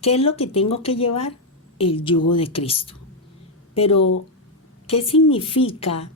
¿Qué es lo que tengo que llevar? El yugo de Cristo. Pero, ¿qué significa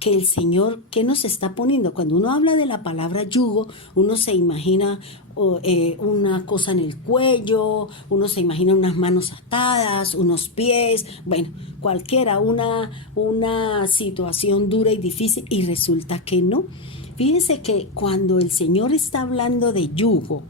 que el Señor, qué nos está poniendo? Cuando uno habla de la palabra yugo, uno se imagina una cosa en el cuello, uno se imagina unas manos atadas, unos pies, bueno, cualquiera, una situación dura y difícil, y resulta que no. Fíjense que cuando el Señor está hablando de yugo,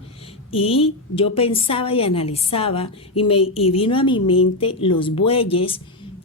y yo pensaba y analizaba, y vino a mi mente los bueyes,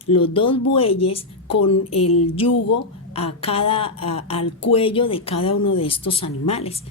los dos bueyes con el yugo al cuello de cada uno de estos animales.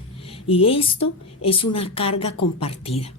Y esto es una carga compartida.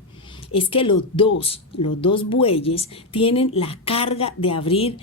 Es que los dos bueyes tienen la carga de abrir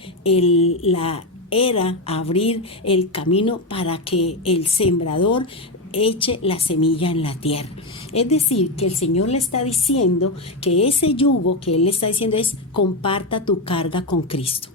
abrir el camino para que el sembrador eche la semilla en la tierra. Es decir, que el Señor le está diciendo que ese yugo que Él le está diciendo es: comparta tu carga con Cristo.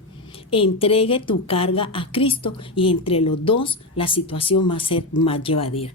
Entregue tu carga a Cristo, y entre los dos la situación va a ser más llevadera.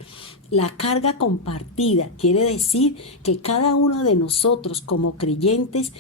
La carga compartida quiere decir que cada uno de nosotros como creyentes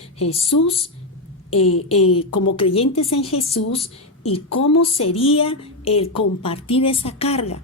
como creyentes en Jesús, ¿y cómo sería el compartir esa carga?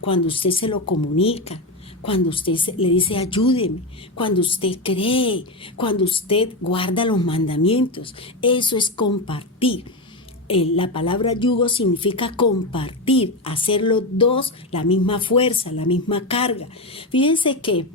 Cuando usted se lo comunica, cuando usted le dice ayúdeme, cuando usted cree, cuando usted guarda los mandamientos, eso es compartir. La palabra yugo significa compartir, hacer los dos la misma fuerza, la misma carga. Fíjense que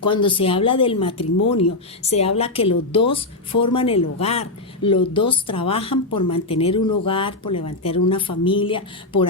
Cuando se habla del matrimonio, se habla que los dos forman el hogar, los dos trabajan por mantener un hogar, por levantar una familia, por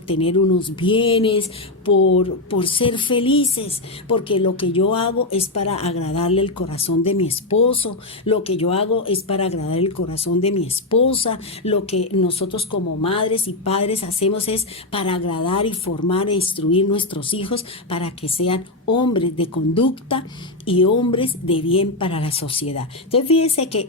tener unos bienes, por ser felices, porque lo que yo hago es para agradarle el corazón de mi esposo, lo que yo hago es para agradar el corazón de mi esposa, lo que nosotros como madres y padres hacemos es para agradar y formar e instruir nuestros hijos para que sean hombres de conducta y hombres de bien para la sociedad. Entonces fíjese que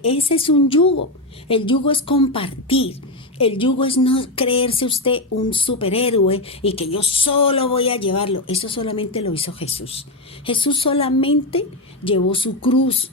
ese es un yugo. El yugo es compartir. El yugo es no creerse usted un superhéroe y que yo solo voy a llevarlo. Eso solamente lo hizo Jesús. Jesús solamente llevó su cruz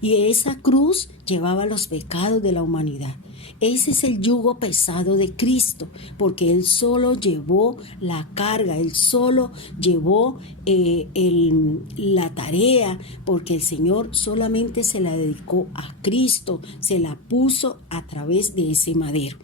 y esa cruz llevaba los pecados de la humanidad. Ese es el yugo pesado de Cristo, porque Él solo llevó la carga, Él solo llevó la tarea, porque el Señor solamente se la dedicó a Cristo, se la puso a través de ese madero.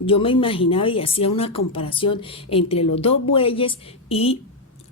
Yo me imaginaba y hacía una comparación entre los dos bueyes y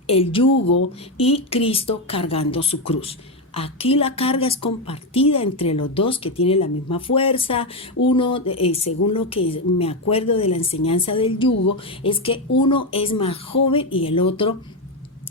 el yugo y Cristo cargando su cruz. Aquí la carga es compartida entre los dos que tienen la misma fuerza. Uno, según lo que me acuerdo de la enseñanza del yugo, es que uno es más joven y el otro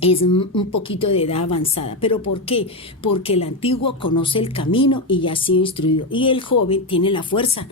es un poquito de edad avanzada. ¿Pero por qué? Porque el antiguo conoce el camino y ya ha sido instruido. Y el joven tiene la fuerza.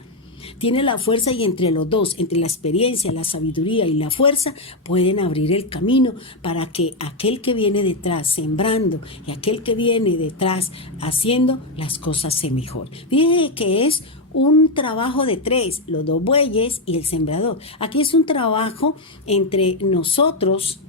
Tiene la fuerza y entre los dos, entre la experiencia, la sabiduría y la fuerza, pueden abrir el camino para que aquel que viene detrás sembrando y aquel que viene detrás haciendo las cosas se mejoren. Fíjense que es un trabajo de tres, los dos bueyes y el sembrador. Aquí es un trabajo entre nosotros,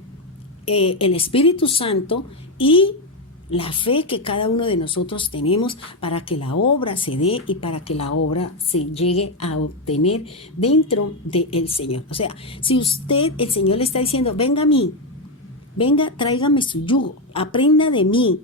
el Espíritu Santo y la fe que cada uno de nosotros tenemos para que la obra se dé y para que la obra se llegue a obtener dentro del Señor. O sea, si el Señor le está diciendo, venga a mí, venga, tráigame su yugo, aprenda de mí,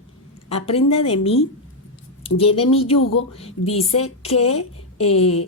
lleve mi yugo, dice que,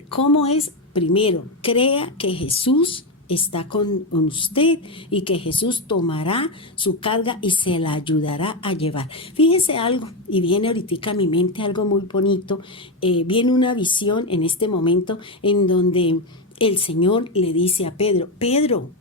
¿cómo es? Primero, crea que Jesús está con usted y que Jesús tomará su carga y se la ayudará a llevar. Fíjese algo, y viene ahorita a mi mente algo muy bonito, viene una visión en este momento en donde el Señor le dice a Pedro, Pedro,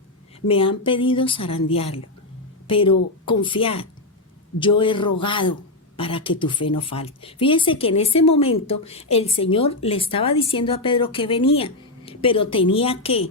me han pedido zarandearlo, pero confiad, yo he rogado para que tu fe no falte. Fíjese que en ese momento el Señor le estaba diciendo a Pedro que venía, pero tenía que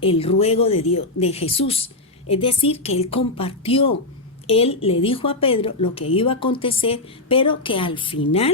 el ruego de Dios, de Jesús. Es decir, que él compartió, él le dijo a Pedro lo que iba a acontecer, pero que al final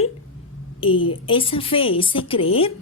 esa fe, ese creer,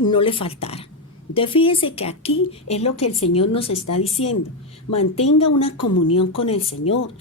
no le faltara. Entonces fíjese que aquí es lo que el Señor nos está diciendo. Mantenga una comunión con el Señor,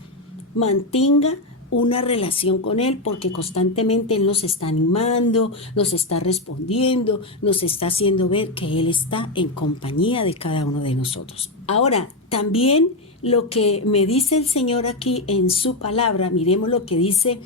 mantenga una relación con Él, porque constantemente Él nos está animando, nos está respondiendo, nos está haciendo ver que Él está en compañía de cada uno de nosotros. Ahora, también lo que me dice el Señor aquí en su palabra, miremos lo que dice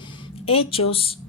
Hechos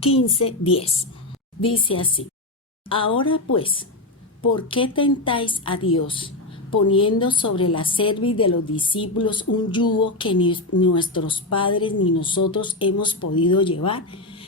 15:10. Dice así, ahora pues, ¿por qué tentáis a Dios, poniendo sobre la cerviz de los discípulos un yugo que ni nuestros padres ni nosotros hemos podido llevar?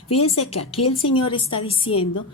Fíjense que aquí el Señor está diciendo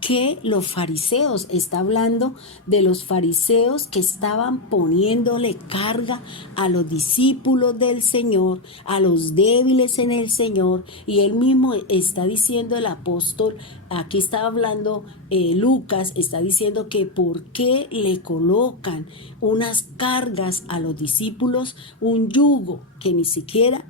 que los fariseos, está hablando de los fariseos que estaban poniéndole carga a los discípulos del Señor, a los débiles en el Señor, y él mismo está diciendo, el apóstol, aquí está hablando Lucas, está diciendo que por qué le colocan unas cargas a los discípulos, un yugo que ni siquiera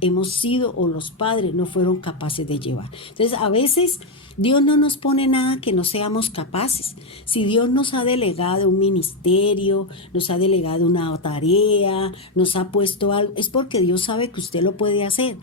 hemos sido o los padres no fueron capaces de llevar. Entonces a veces Dios no nos pone nada que no seamos capaces. Si Dios nos ha delegado un ministerio, nos ha delegado una tarea, nos ha puesto algo, es porque Dios sabe que usted lo puede hacer.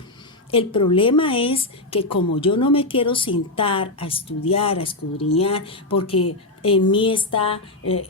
El problema es que como yo no me quiero sentar a estudiar, a escudriñar, porque en mí está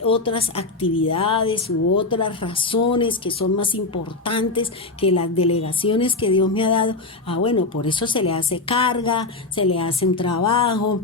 otras actividades u otras razones que son más importantes que las delegaciones que Dios me ha dado, bueno, por eso se le hace carga, se le hace un trabajo,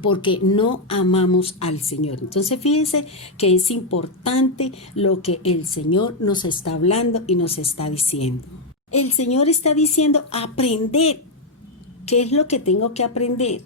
porque no amamos al Señor. Entonces fíjense que es importante lo que el Señor nos está hablando y nos está diciendo. el Señor está diciendo, aprender. ¿Qué es lo que tengo que aprender?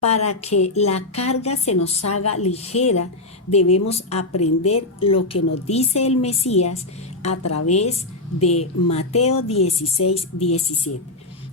Para que la carga se nos haga ligera, debemos aprender lo que nos dice el Mesías a través de Mateo 16:17.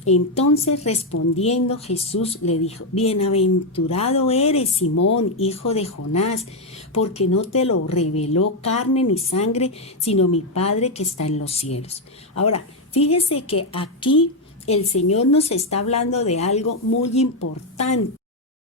Entonces respondiendo Jesús le dijo, bienaventurado eres, Simón, hijo de Jonás, porque no te lo reveló carne ni sangre, sino mi Padre que está en los cielos. Ahora, fíjese que aquí el Señor nos está hablando de algo muy importante,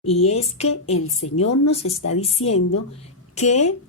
y es que el Señor nos está diciendo que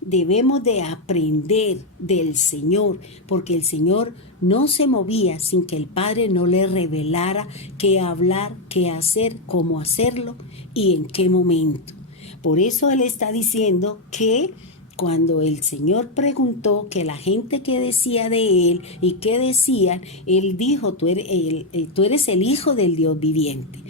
debemos de aprender del Señor, porque el Señor no se movía sin que el Padre no le revelara qué hablar, qué hacer, cómo hacerlo y en qué momento. Por eso Él está diciendo que cuando el Señor preguntó que la gente que decía de Él y qué decían, Él dijo, tú eres el Hijo del Dios viviente.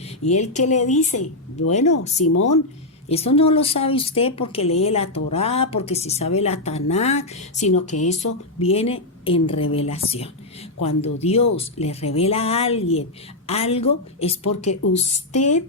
¿Y Él qué le dice? Bueno, Simón, eso no lo sabe usted porque lee la Torá, porque se sabe la Taná, sino que eso viene en revelación. Cuando Dios le revela a alguien algo, es porque usted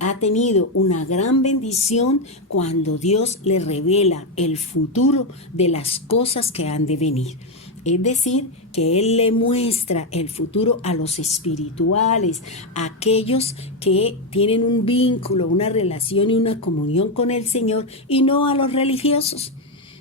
ha tenido una gran bendición cuando Dios le revela el futuro de las cosas que han de venir. Es decir, que Él le muestra el futuro a los espirituales, a aquellos que tienen un vínculo, una relación y una comunión con el Señor, y no a los religiosos.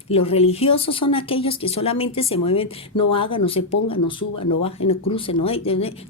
Los religiosos son aquellos que solamente se mueven, no haga, no se ponga, no suba, no baje, no cruce, no hay,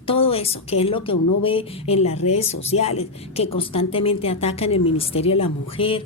todo eso, que es lo que uno ve en las redes sociales, que constantemente atacan el ministerio de la mujer,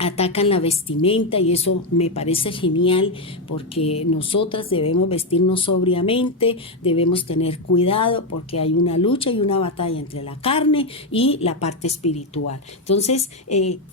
atacan la vestimenta, y eso me parece genial porque nosotras debemos vestirnos sobriamente, debemos tener cuidado porque hay una lucha y una batalla entre la carne y la parte espiritual. Entonces,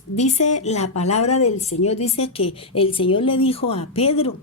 dice la palabra del Señor, dice que el Señor le dijo a Pedro,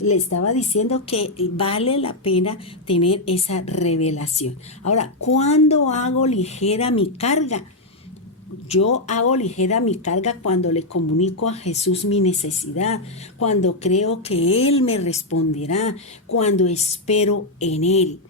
le estaba diciendo que vale la pena tener esa revelación. Ahora, ¿cuándo hago ligera mi carga? Yo hago ligera mi carga cuando le comunico a Jesús mi necesidad, cuando creo que Él me responderá, cuando espero en Él.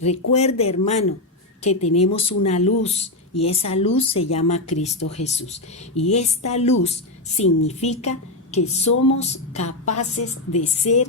Recuerde, hermano, que tenemos una luz y esa luz se llama Cristo Jesús. Y esta luz significa que somos capaces de ser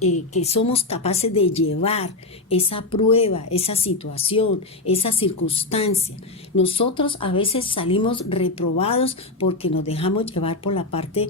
que somos capaces de llevar esa prueba, esa situación, esa circunstancia. Nosotros a veces salimos reprobados porque nos dejamos llevar por la parte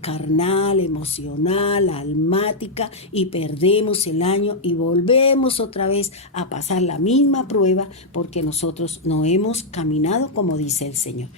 carnal, emocional, almática, y perdemos el año y volvemos otra vez a pasar la misma prueba porque nosotros no hemos caminado como dice el Señor.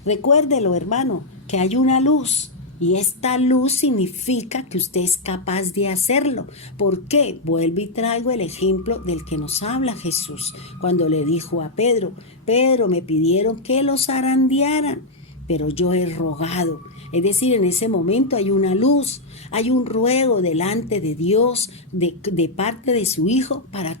Recuérdelo, hermano, que hay una luz. Y esta luz significa que usted es capaz de hacerlo. ¿Por qué? Vuelvo y traigo el ejemplo del que nos habla Jesús. Cuando le dijo a Pedro, Pedro, me pidieron que los zarandearan, pero yo he rogado. Es decir, en ese momento hay una luz, hay un ruego delante de Dios, de parte de su Hijo, para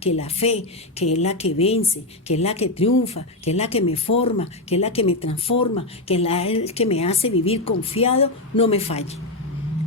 que la fe, que es la que vence, que es la que triunfa, que es la que me forma, que es la que me transforma, que es la que me hace vivir confiado, no me falle.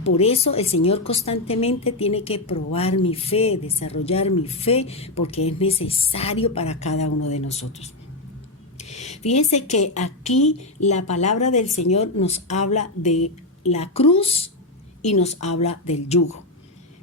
Por eso el Señor constantemente tiene que probar mi fe, desarrollar mi fe, porque es necesario para cada uno de nosotros. Fíjense que aquí la palabra del Señor nos habla de la cruz y nos habla del yugo.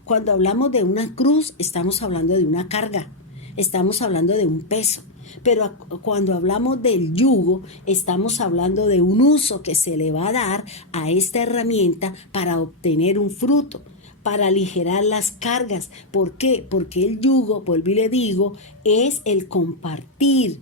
Cuando hablamos de una cruz, estamos hablando de una carga, estamos hablando de un peso. Pero cuando hablamos del yugo, estamos hablando de un uso que se le va a dar a esta herramienta para obtener un fruto, para aligerar las cargas. ¿Por qué? Porque el yugo, vuelvo y le digo, es el compartir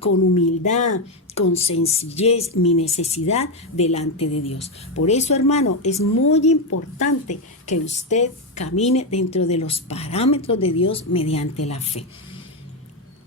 con humildad, con sencillez, mi necesidad delante de Dios. Por eso, hermano, es muy importante que usted camine dentro de los parámetros de Dios mediante la fe.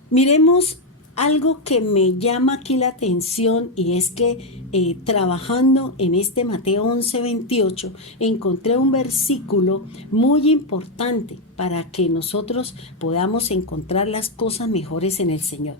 Miremos algo que me llama aquí la atención, y es que trabajando en este Mateo 11:28 encontré un versículo muy importante para que nosotros podamos encontrar las cosas mejores en el Señor.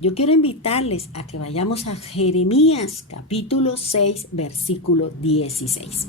Yo quiero invitarles a que vayamos a Jeremías capítulo 6, versículo 16.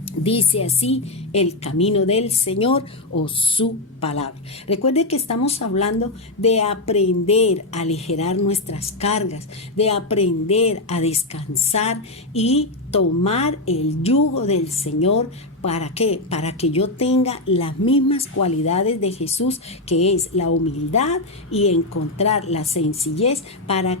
Dice así el camino del Señor o su palabra. Recuerde que estamos hablando de aprender a aligerar nuestras cargas, de aprender a descansar y tomar el yugo del Señor. ¿Para qué? Para que yo tenga las mismas cualidades de Jesús, que es la humildad y encontrar la sencillez, para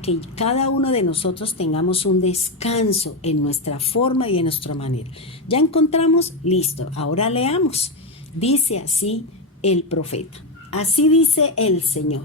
que cada uno de nosotros tengamos un descanso en nuestra forma y en nuestra manera. Ya encontramos, listo, ahora leamos. Dice así el profeta, así dice el Señor: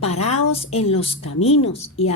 paraos en los caminos y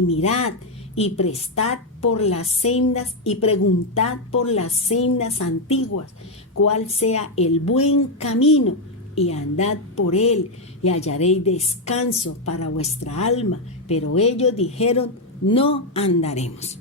mirad y prestad por las sendas y preguntad por las sendas antiguas cuál sea el buen camino, y andad por él y hallaréis descanso para vuestra alma. Pero ellos dijeron: no andaremos.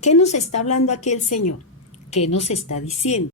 ¿Qué nos está hablando aquí el Señor? ¿Qué nos está diciendo?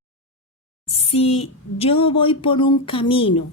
Si yo voy por un camino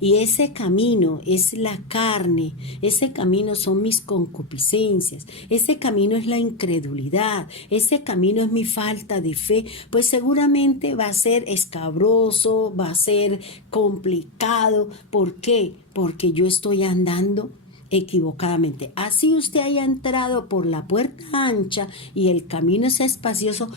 y ese camino es la carne, ese camino son mis concupiscencias, ese camino es la incredulidad, ese camino es mi falta de fe, pues seguramente va a ser escabroso, va a ser complicado. ¿Por qué? Porque yo estoy andando equivocadamente. Así usted haya entrado por la puerta ancha y el camino es espacioso,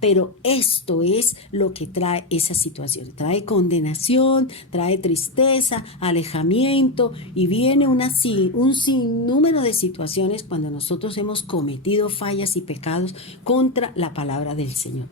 pero esto es lo que trae esa situación. Trae condenación, trae tristeza, alejamiento, y viene un sinnúmero de situaciones cuando nosotros hemos cometido fallas y pecados contra la palabra del Señor.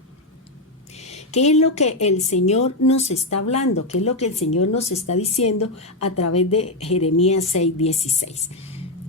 ¿Qué es lo que el Señor nos está hablando? ¿Qué es lo que el Señor nos está diciendo a través de Jeremías 6:16?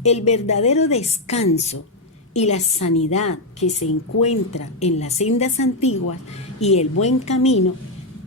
El verdadero descanso y la sanidad que se encuentra en las sendas antiguas y el buen camino,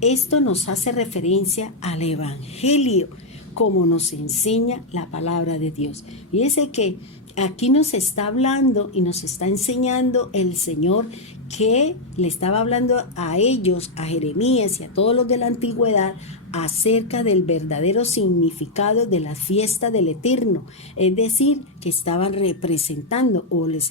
esto nos hace referencia al Evangelio, como nos enseña la palabra de Dios. Fíjese que aquí nos está hablando y nos está enseñando el Señor, que le estaba hablando a ellos, a Jeremías y a todos los de la antigüedad, acerca del verdadero significado de la fiesta del Eterno. Es decir, que estaban representando o les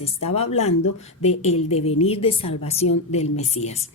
estaba hablando del devenir de salvación del Mesías.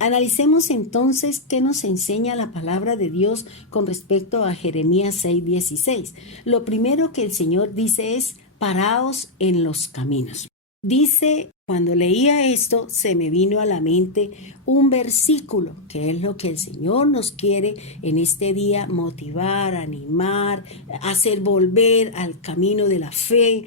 Analicemos entonces qué nos enseña la palabra de Dios con respecto a Jeremías 6:16. Lo primero que el Señor dice es: paraos en los caminos. Dice, cuando leía esto, se me vino a la mente un versículo, que es lo que el Señor nos quiere en este día motivar, animar, hacer volver al camino de la fe.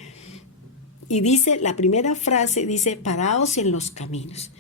Y dice, la primera frase dice: paraos en los caminos.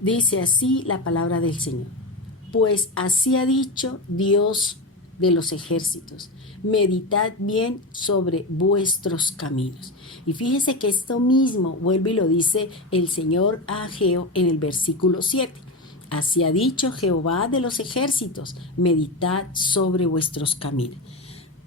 Dice así la palabra del Señor: pues así ha dicho Dios de los ejércitos, meditad bien sobre vuestros caminos. Y fíjese que esto mismo vuelve y lo dice el Señor a Ageo en el versículo 7. Así ha dicho Jehová de los ejércitos, meditad sobre vuestros caminos.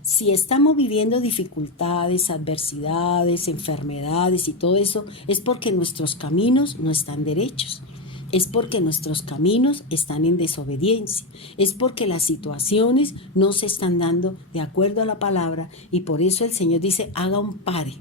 Si estamos viviendo dificultades, adversidades, enfermedades y todo eso, es porque nuestros caminos no están derechos. Es porque nuestros caminos están en desobediencia. Es porque las situaciones no se están dando de acuerdo a la palabra, y por eso el Señor dice: haga un pare.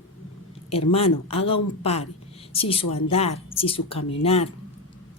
Hermano, haga un pare. Si su andar, si su caminar,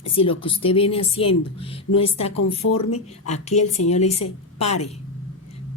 si lo que usted viene haciendo no está conforme, aquí el Señor le dice: pare.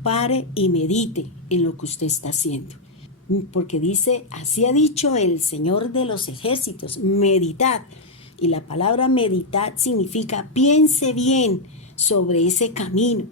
Pare y medite en lo que usted está haciendo. Porque dice: así ha dicho el Señor de los ejércitos, meditad. Y la palabra meditar significa piense bien sobre ese camino.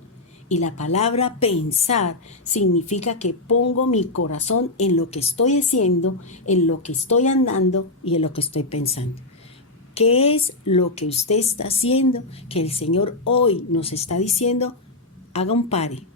Y la palabra pensar significa que pongo mi corazón en lo que estoy haciendo, en lo que estoy andando y en lo que estoy pensando. ¿Qué es lo que usted está haciendo? Que el Señor hoy nos está diciendo: haga un pare.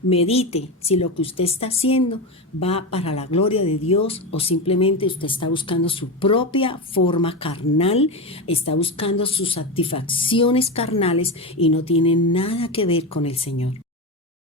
Medite si lo que usted está haciendo va para la gloria de Dios, o simplemente usted está buscando su propia forma carnal, está buscando sus satisfacciones carnales y no tiene nada que ver con el Señor.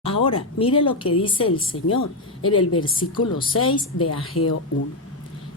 Ahora, mire lo que dice el Señor en el versículo 6 de Ageo 1.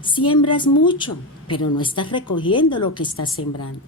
Siembras mucho, pero no estás recogiendo lo que estás sembrando.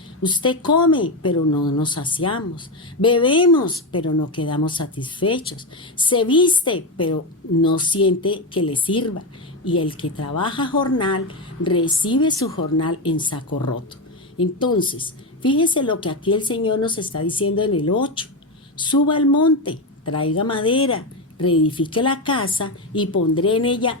Usted come, pero no nos saciamos. Bebemos, pero no quedamos satisfechos. Se viste, pero no siente que le sirva. Y el que trabaja jornal, recibe su jornal en saco roto. Entonces, Fíjese lo que aquí el Señor nos está diciendo en el 8. Suba al monte, traiga madera, reedifique la casa y pondré en ella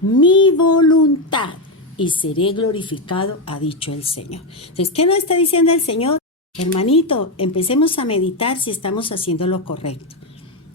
mi voluntad y seré glorificado, ha dicho el Señor. Entonces, ¿qué nos está diciendo el Señor? Hermanito, empecemos a meditar si estamos haciendo lo correcto.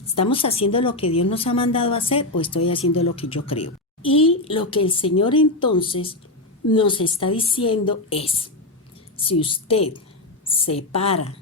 ¿Estamos haciendo lo que Dios nos ha mandado a hacer o estoy haciendo lo que yo creo? Y lo que el Señor entonces nos está diciendo es, si usted se para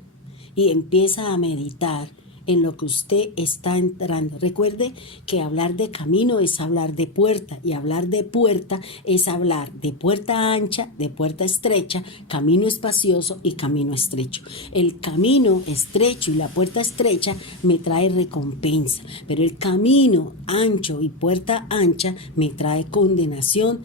y empieza a meditar en lo que usted está entrando. Recuerde que hablar de camino es hablar de puerta, y hablar de puerta es hablar de puerta ancha, de puerta estrecha, camino espacioso y camino estrecho. El camino estrecho y la puerta estrecha me trae recompensa, pero el camino ancho y puerta ancha me trae condenación,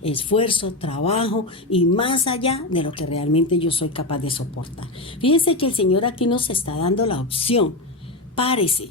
esfuerzo, trabajo y más allá de lo que realmente yo soy capaz de soportar. Fíjense que el Señor aquí nos está dando la opción. Párese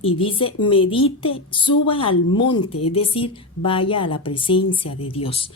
y dice, medite, suba al monte, es decir, vaya a la presencia de Dios.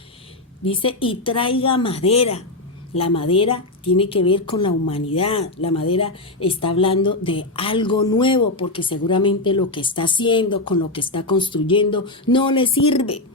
Dice, y traiga madera. La madera tiene que ver con la humanidad. La madera está hablando de algo nuevo, porque seguramente lo que está haciendo, con lo que está construyendo, no le sirve.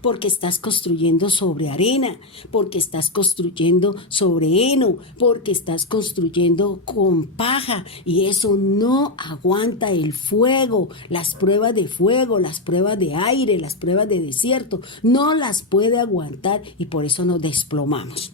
Porque estás construyendo sobre arena, porque estás construyendo sobre heno, porque estás construyendo con paja y eso no aguanta el fuego, las pruebas de fuego, las pruebas de aire, las pruebas de desierto, no las puede aguantar y por eso nos desplomamos.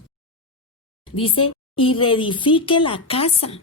Dice, y reedifique la casa.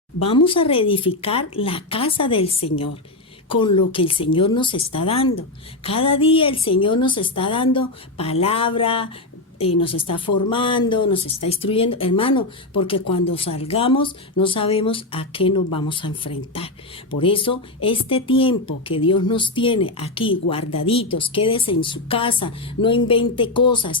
Vamos a reedificar la casa del Señor con lo que el Señor nos está dando. Cada día el Señor nos está dando palabra, nos está formando, nos está instruyendo, hermano, porque cuando salgamos no sabemos a qué nos vamos a enfrentar. Por eso, este tiempo que Dios nos tiene aquí guardaditos, quédese en su casa, no invente cosas,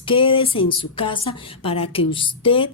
quédese en su casa para que usted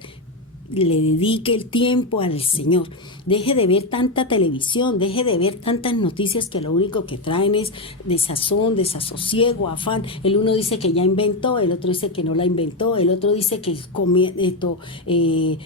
le dedique el tiempo al Señor. Deje de ver tanta televisión, deje de ver tantas noticias que lo único que traen es desazón, desasosiego, afán. El uno dice que ya inventó, el otro dice que no la inventó, el otro dice que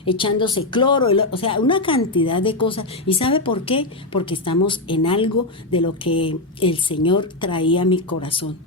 echándose cloro, o sea, una cantidad de cosas. ¿Y sabe por qué? Porque estamos en algo de lo que el Señor traía a mi corazón.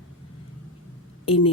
En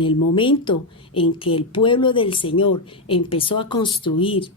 el momento en que el pueblo del Señor empezó a construir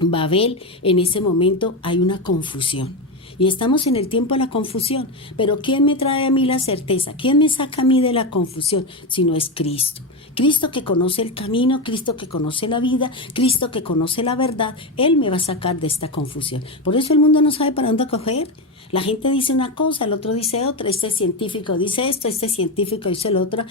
Babel, en ese momento hay una confusión. Y estamos en el tiempo de la confusión. Pero ¿quién me trae a mí la certeza? ¿Quién me saca a mí de la confusión? Si no es Cristo. Cristo que conoce el camino, Cristo que conoce la vida, Cristo que conoce la verdad, Él me va a sacar de esta confusión. Por eso el mundo no sabe para dónde coger. La gente dice una cosa, el otro dice otra, este científico dice esto, este científico dice lo otro,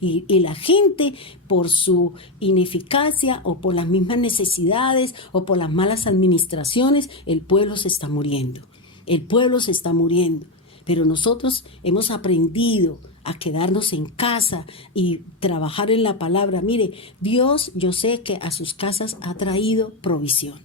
y la gente por su ineficacia o por las mismas necesidades o por las malas administraciones, el pueblo se está muriendo. El pueblo se está muriendo. Pero nosotros hemos aprendido a quedarnos en casa y trabajar en la palabra. Mire, Dios, yo sé que a sus casas ha traído provisión.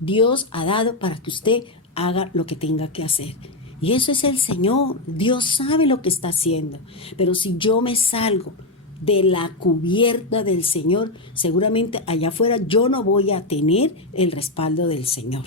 Dios ha dado para que usted haga lo que tenga que hacer. Y eso es el Señor. Dios sabe lo que está haciendo. Pero si yo me salgo de la cubierta del Señor, seguramente allá afuera yo no voy a tener el respaldo del Señor.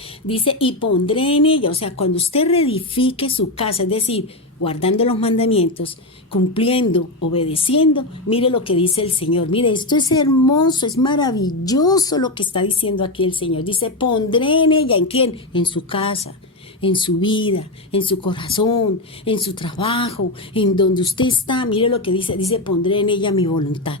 Dice, y pondré en ella, o sea, cuando usted reedifique su casa, es decir, guardando los mandamientos, cumpliendo, obedeciendo, mire lo que dice el Señor. Mire, esto es hermoso, es maravilloso lo que está diciendo aquí el Señor. Dice, pondré en ella, ¿en quién? En su casa, en su vida, en su corazón, en su trabajo, en donde usted está. Mire lo que dice, pondré en ella mi voluntad.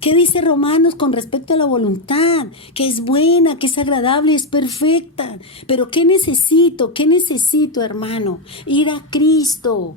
¿Qué dice Romanos con respecto a la voluntad? Que es buena, que es agradable, es perfecta. Pero ¿qué necesito? ¿Qué necesito, hermano? Ir a Cristo,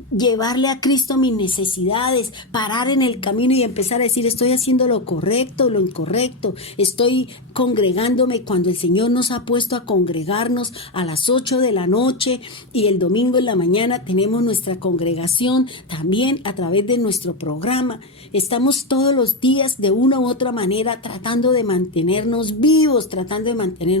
llevarle a Cristo mis necesidades, parar en el camino y empezar a decir, estoy haciendo lo correcto, lo incorrecto, estoy congregándome cuando el Señor nos ha puesto a congregarnos a las 8 de la noche y el domingo en la mañana tenemos nuestra congregación también a través de nuestro programa. Estamos todos los días de una u otra manera tratando de mantenernos vivos, tratando de mantener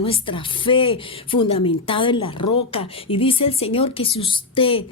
nuestra fe fundamentada en la roca. Y dice el Señor que si usted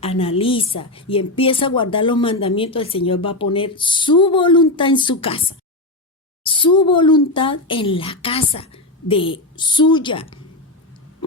analiza y empieza a guardar los mandamientos, el Señor va a poner su voluntad en su casa. su voluntad en la casa de suya,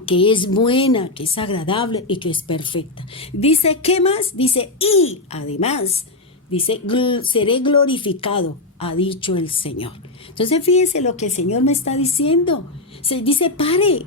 que es buena, que es agradable y que es perfecta. Dice, ¿qué más? Dice, y además, dice, seré glorificado, ha dicho el Señor. Entonces fíjese lo que el Señor me está diciendo. Se dice, pare,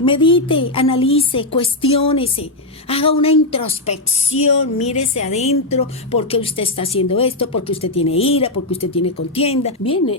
medite, analice, cuestiónese, haga una introspección, mírese adentro, por qué usted está haciendo esto, por qué usted tiene ira, por qué usted tiene contienda. Bien,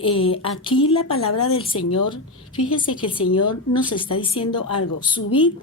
aquí la palabra del Señor, fíjese que el Señor nos está diciendo algo. Subir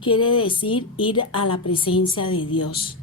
quiere decir ir a la presencia de Dios.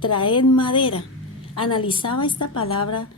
Traer madera. Analizaba esta palabra.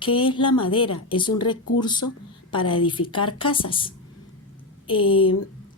¿Qué es la madera? Es un recurso para edificar casas.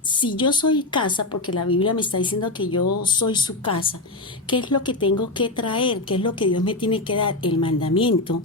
Si yo soy casa, porque la Biblia me está diciendo que yo soy su casa, ¿qué es lo que tengo que traer? ¿Qué es lo que Dios me tiene que dar? El mandamiento.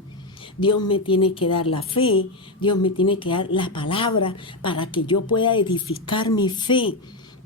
Dios me tiene que dar la fe. Dios me tiene que dar la palabra para que yo pueda edificar mi fe,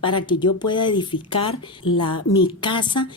para que yo pueda edificar mi casa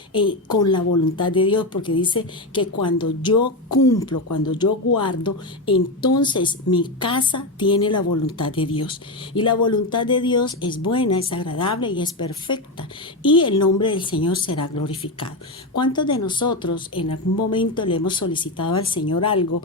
con la voluntad de Dios, porque dice que cuando yo cumplo, cuando yo guardo, entonces mi casa tiene la voluntad de Dios. Y la voluntad de Dios es buena, es agradable y es perfecta. Y el nombre del Señor será glorificado. ¿Cuántos de nosotros en algún momento le hemos solicitado al Señor algo?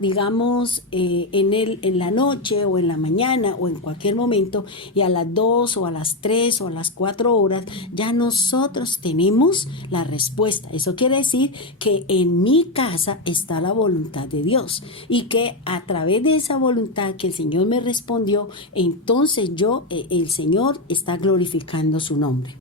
Digamos en la noche o en la mañana o en cualquier momento, y a las 2 o a las 3 o a las 4 horas ya nosotros tenemos la respuesta. Eso quiere decir que en mi casa está la voluntad de Dios, y que a través de esa voluntad que el Señor me respondió, entonces el Señor está glorificando su nombre.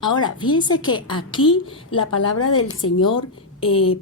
Ahora, fíjense que aquí la palabra del Señor,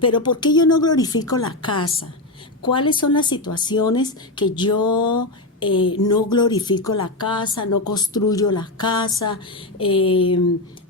pero ¿por qué yo no glorifico la casa? ¿Cuáles son las situaciones que yo no glorifico la casa, no construyo la casa?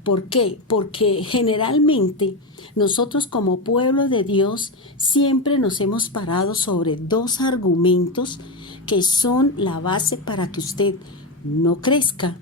¿Por qué? Porque generalmente nosotros como pueblo de Dios siempre nos hemos parado sobre dos argumentos que son la base para que usted no crezca,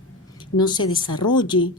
no se desarrolle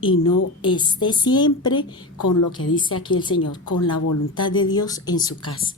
y no esté siempre con lo que dice aquí el Señor, con la voluntad de Dios en su casa,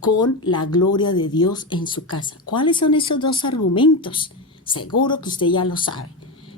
con la gloria de Dios en su casa. ¿Cuáles son esos dos argumentos? Seguro que usted ya lo sabe.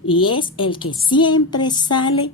Y es el que siempre sale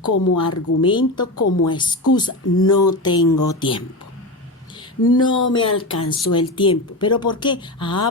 como argumento, como excusa. No tengo tiempo. No me alcanzó el tiempo. ¿Pero por qué?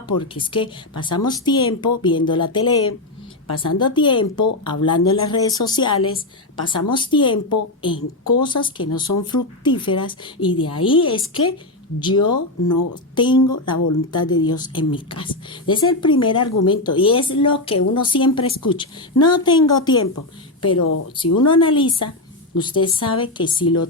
Porque es que pasamos tiempo viendo la tele, pasando tiempo hablando en las redes sociales, pasamos tiempo en cosas que no son fructíferas, y de ahí es que yo no tengo la voluntad de Dios en mi casa. Es el primer argumento y es lo que uno siempre escucha. No tengo tiempo, pero si uno analiza, usted sabe que sí lo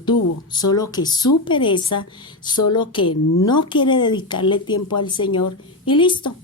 tuvo, solo que su pereza, solo que no quiere dedicarle tiempo al Señor y listo.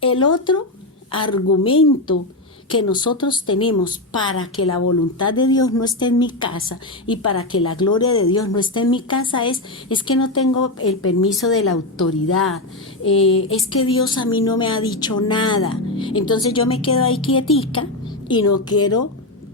El otro argumento que nosotros tenemos para que la voluntad de Dios no esté en mi casa y para que la gloria de Dios no esté en mi casa es que no tengo el permiso de la autoridad, es que Dios a mí no me ha dicho nada, entonces yo me quedo ahí quietica y no quiero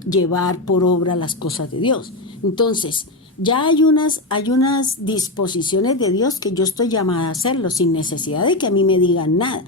llevar por obra las cosas de Dios. Entonces ya hay unas disposiciones de Dios que yo estoy llamada a hacerlo sin necesidad de que a mí me digan nada.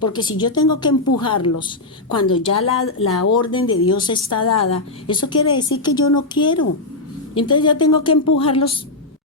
Porque si yo tengo que empujarlos cuando ya la orden de Dios está dada, eso quiere decir que yo no quiero. Entonces ya tengo que empujarlos.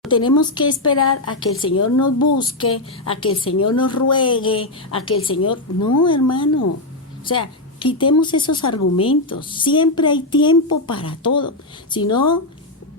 Tenemos que esperar a que el Señor nos busque, a que el Señor nos ruegue, a que el Señor... No, hermano. O sea, quitemos esos argumentos. Siempre hay tiempo para todo. Si no,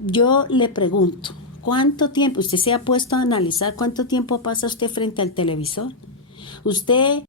yo le pregunto, ¿cuánto tiempo? ¿Usted se ha puesto a analizar cuánto tiempo pasa usted frente al televisor? ¿Usted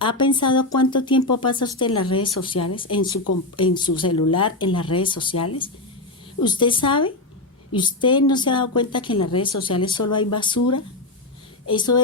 ha pensado cuánto tiempo pasa usted en las redes sociales, en su celular, en las redes sociales? ¿Usted sabe? ¿Y usted no se ha dado cuenta que en las redes sociales solo hay basura? Eso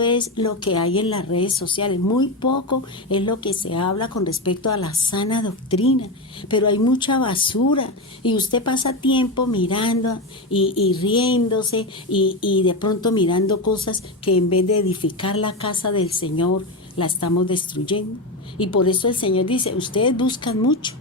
es lo que hay en las redes sociales. Muy poco es lo que se habla con respecto a la sana doctrina, pero hay mucha basura y usted pasa tiempo mirando y riéndose y de pronto mirando cosas que en vez de edificar la casa del Señor la estamos destruyendo. Y por eso el Señor dice, ustedes buscan mucho,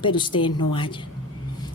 pero ustedes no hallan.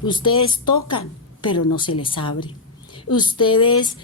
Ustedes tocan, pero no se les abre. Ustedes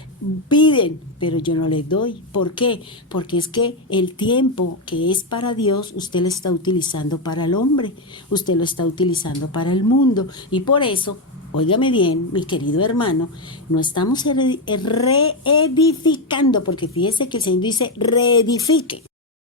piden, pero yo no les doy. ¿Por qué? Porque es que el tiempo que es para Dios, usted lo está utilizando para el hombre, usted lo está utilizando para el mundo. Y por eso, óigame bien, mi querido hermano, no estamos reedificando, porque fíjese que el Señor dice reedifique.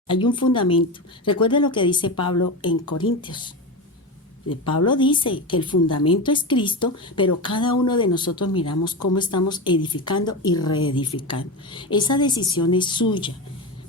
Hay un fundamento. Recuerde lo que dice Pablo en Corintios. Pablo dice que el fundamento es Cristo, pero cada uno de nosotros miramos cómo estamos edificando y reedificando. Esa decisión es suya,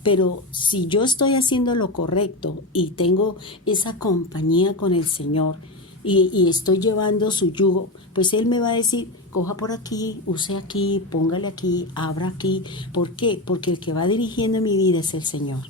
pero si yo estoy haciendo lo correcto y tengo esa compañía con el Señor y estoy llevando su yugo, pues Él me va a decir, coja por aquí, use aquí, póngale aquí, abra aquí. ¿Por qué? Porque el que va dirigiendo mi vida es el Señor.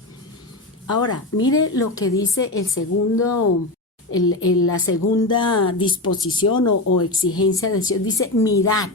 Ahora, mire lo que dice la segunda disposición o exigencia de Dios. Dice, mirad.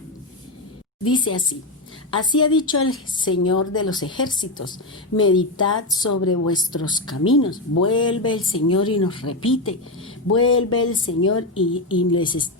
Dice así, así ha dicho el Señor de los ejércitos, meditad sobre vuestros caminos. Vuelve el Señor y nos repite, vuelve el Señor y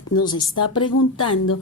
nos está preguntando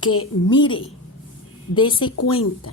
que mire, dése cuenta,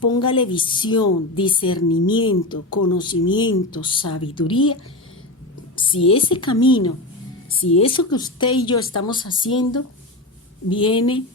póngale visión, discernimiento, conocimiento, sabiduría. Si ese camino, si eso que usted y yo estamos haciendo viene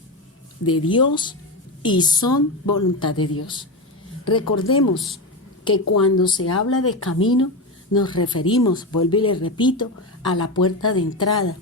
de Dios y son voluntad de Dios. Recordemos que cuando se habla de camino nos referimos, vuelvo y le repito, a la puerta de entrada,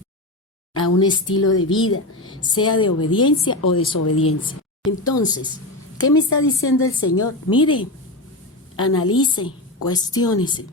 a un estilo de vida, sea de obediencia o desobediencia. Entonces, ¿qué me está diciendo el Señor? Mire, analice, cuestiónese.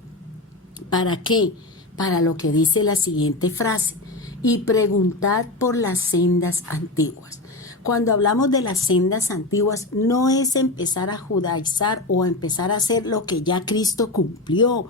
¿Para qué? Para lo que dice la siguiente frase, y preguntad por las sendas antiguas. Cuando hablamos de las sendas antiguas, no es empezar a judaizar o a empezar a hacer lo que ya Cristo cumplió,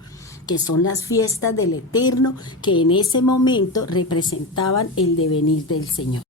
que son las fiestas del Eterno, que en ese momento representaban el devenir del Señor.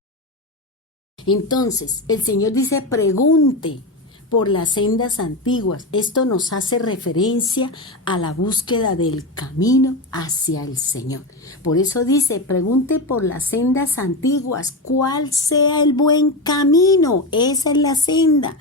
Entonces, el Señor dice, pregunte por las sendas antiguas. Esto nos hace referencia a la búsqueda del camino hacia el Señor. Por eso dice, pregunte por las sendas antiguas, cuál sea el buen camino. Esa es la senda.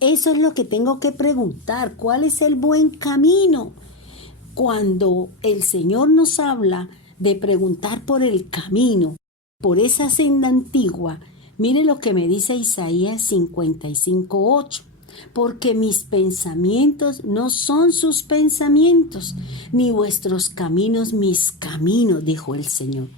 Eso es lo que tengo que preguntar, ¿cuál es el buen camino? Cuando el Señor nos habla de preguntar por el camino, por esa senda antigua, mire lo que me dice Isaías 55:8. Porque mis pensamientos no son sus pensamientos, ni vuestros caminos mis caminos, dijo el Señor.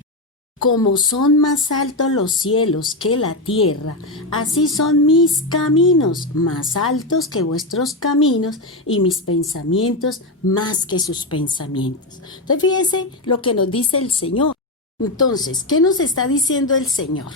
Como son más altos los cielos que la tierra, así son mis caminos más altos que vuestros caminos y mis pensamientos más que sus pensamientos. Entonces fíjese lo que nos dice el Señor. Entonces, ¿qué nos está diciendo el Señor?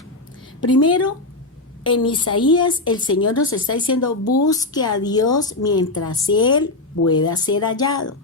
Primero, en Isaías el Señor nos está diciendo, busque a Dios mientras Él pueda ser hallado.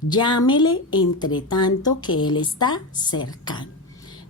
Llámele entre tanto que Él está cercano.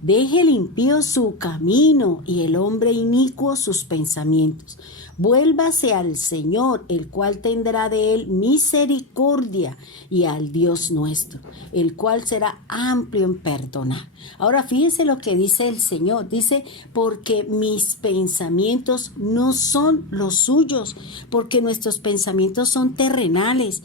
Deje el impío su camino y el hombre inicuo sus pensamientos. Vuélvase al Señor, el cual tendrá de él misericordia, y al Dios nuestro, el cual será amplio en perdonar. Ahora fíjense lo que dice el Señor. Dice, porque mis pensamientos no son los suyos, porque nuestros pensamientos son terrenales.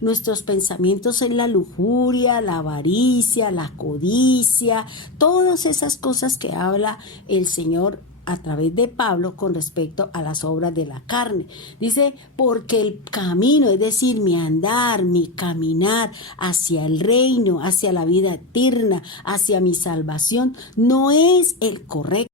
Nuestros pensamientos son la lujuria, la avaricia, la codicia, todas esas cosas que habla el Señor a través de Pablo con respecto a las obras de la carne. Dice, porque el camino, es decir, mi andar, mi caminar hacia el reino, hacia la vida eterna, hacia mi salvación, no es el correcto.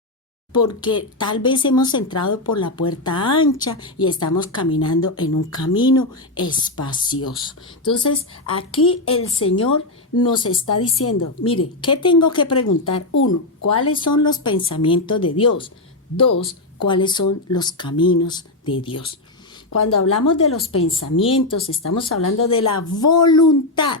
Porque tal vez hemos entrado por la puerta ancha y estamos caminando en un camino espacioso. Entonces, aquí el Señor nos está diciendo, mire, ¿qué tengo que preguntar? 1, ¿cuáles son los pensamientos de Dios? 2, ¿cuáles son los caminos de Dios? Cuando hablamos de los pensamientos, estamos hablando de la voluntad.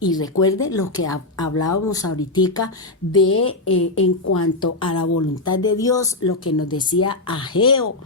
Y recuerde lo que hablábamos ahorita en cuanto a la voluntad de Dios, lo que nos decía Ageo.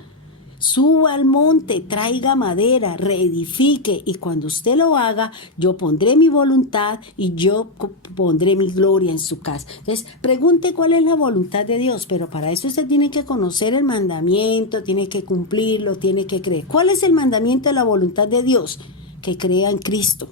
suba al monte, traiga madera, reedifique, y cuando usted lo haga, yo pondré mi voluntad y yo pondré mi gloria en su casa. Entonces, pregunte cuál es la voluntad de Dios, pero para eso usted tiene que conocer el mandamiento, tiene que cumplirlo, tiene que creer. ¿Cuál es el mandamiento de la voluntad de Dios? Que crea en Cristo.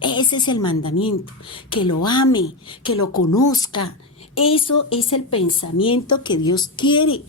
Ese es el mandamiento, que lo ame, que lo conozca. Eso es el pensamiento que Dios quiere.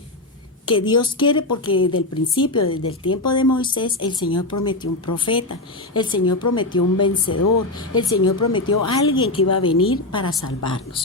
Porque desde el principio, desde el tiempo de Moisés, el Señor prometió un profeta, el Señor prometió un vencedor, el Señor prometió a alguien que iba a venir para salvarnos.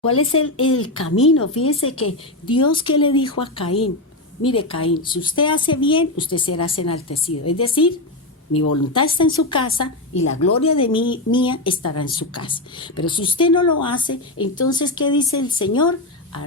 ¿Cuál es el camino? Fíjese que Dios, ¿qué le dijo a Caín? Mire, Caín, si usted hace bien, usted será enaltecido. Es decir, mi voluntad está en su casa y la gloria de mía estará en su casa. Pero si usted no lo hace, entonces, ¿qué dice el Señor?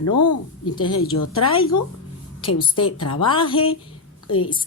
No, entonces yo traigo que usted trabaje,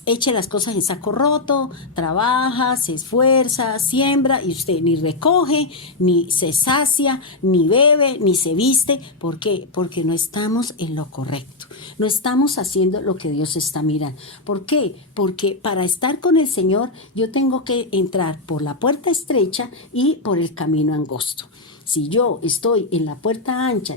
eche las cosas en saco roto, trabaja, se esfuerza, siembra, y usted ni recoge, ni se sacia, ni bebe, ni se viste. ¿Por qué? Porque no estamos en lo correcto. No estamos haciendo lo que Dios está mirando. ¿Por qué? Porque para estar con el Señor yo tengo que entrar por la puerta estrecha y por el camino angosto. Si yo estoy en la puerta ancha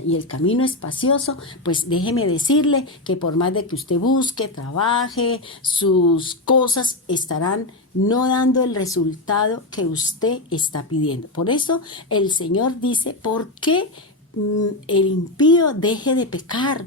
y el camino espacioso, pues déjeme decirle que por más de que usted busque, trabaje, sus cosas estarán no dando el resultado que usted está pidiendo. Por eso el Señor dice, ¿por qué el impío deje de pecar?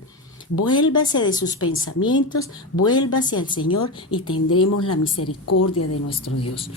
Vuélvase de sus pensamientos, vuélvase al Señor y tendremos la misericordia de nuestro Dios.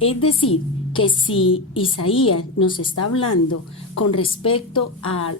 Es decir, que si Isaías nos está hablando con respecto a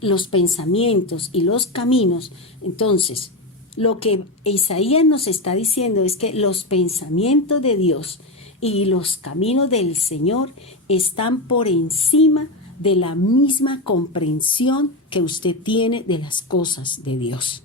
los pensamientos y los caminos, entonces lo que Isaías nos está diciendo es que los pensamientos de Dios y los caminos del Señor están por encima de la misma comprensión que usted tiene de las cosas de Dios.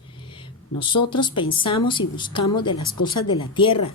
Nosotros pensamos y buscamos de las cosas de la tierra,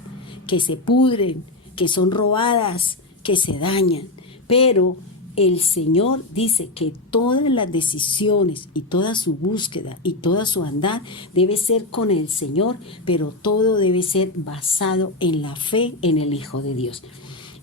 que se pudren, que son robadas, que se dañan, pero el Señor dice que todas las decisiones y toda su búsqueda y toda su andar debe ser con el Señor, pero todo debe ser basado en la fe en el Hijo de Dios.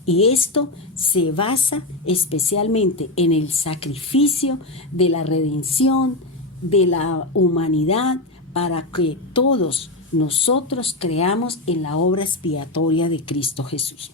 Y esto se basa especialmente en el sacrificio de la redención de la humanidad para que todos nosotros creamos en la obra expiatoria de Cristo Jesús.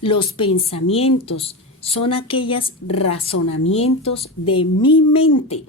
Los pensamientos son aquellos razonamientos de mi mente.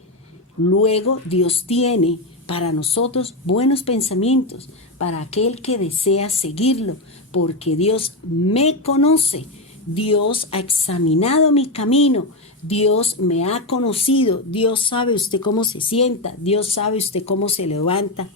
Luego Dios tiene para nosotros buenos pensamientos, para aquel que desea seguirlo, porque Dios me conoce, Dios ha examinado mi camino, Dios me ha conocido, Dios sabe usted cómo se sienta, Dios sabe usted cómo se levanta.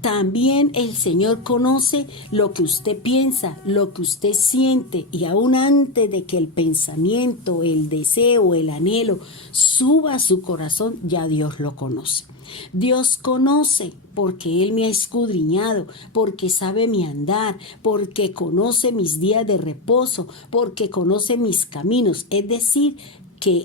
También el Señor conoce lo que usted piensa, lo que usted siente, y aún antes de que el pensamiento, el deseo, el anhelo suba a su corazón, ya Dios lo conoce. Dios conoce porque Él me ha escudriñado, porque sabe mi andar, porque conoce mis días de reposo, porque conoce mis caminos. Es decir, que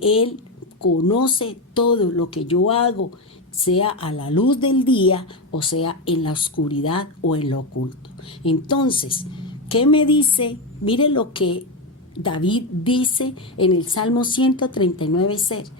Él conoce todo lo que yo hago, sea a la luz del día o sea en la oscuridad o en lo oculto. Entonces, ¿qué me dice? Mire lo que David dice en el Salmo 139:6.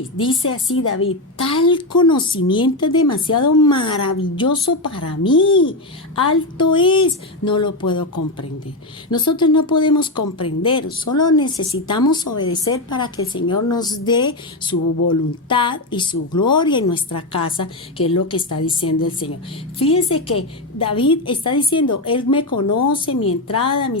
Dice así David: tal conocimiento es demasiado maravilloso para mí, alto es, no lo puedo comprender. Nosotros no podemos comprender, solo necesitamos obedecer para que el Señor nos dé su voluntad y su gloria en nuestra casa, que es lo que está diciendo el Señor. Fíjese que David está diciendo: Él me conoce mi entrada, mi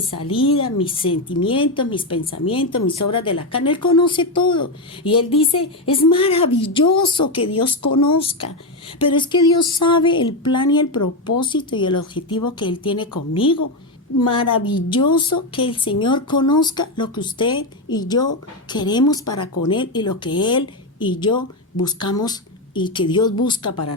salida, mis sentimientos, mis pensamientos, mis obras de la carne. Él conoce todo. Y Él dice: es maravilloso que Dios conozca, pero es que Dios sabe el plan y el propósito y el objetivo que Él tiene conmigo. Maravilloso que el Señor conozca lo que usted y yo queremos para con Él y lo que Él y yo buscamos y que Dios busca para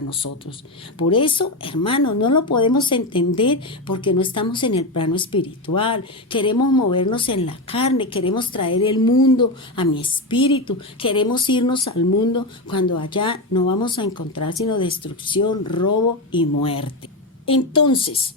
nosotros. Por eso, hermanos, no lo podemos entender porque no estamos en el plano espiritual. Queremos movernos en la carne, queremos traer el mundo a mi espíritu, queremos irnos al mundo cuando allá no vamos a encontrar sino destrucción, robo y muerte. Entonces,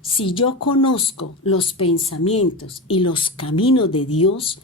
si yo conozco los pensamientos y los caminos de Dios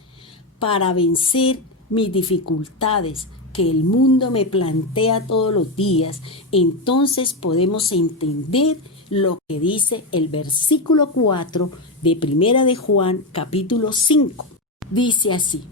para vencer mis dificultades que el mundo me plantea todos los días, entonces podemos entender lo que dice el versículo 4 de Primera de Juan, capítulo 5. Dice así: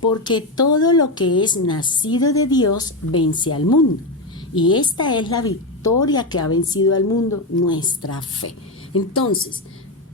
porque todo lo que es nacido de Dios vence al mundo. Y esta es la victoria que ha vencido al mundo, nuestra fe. Entonces,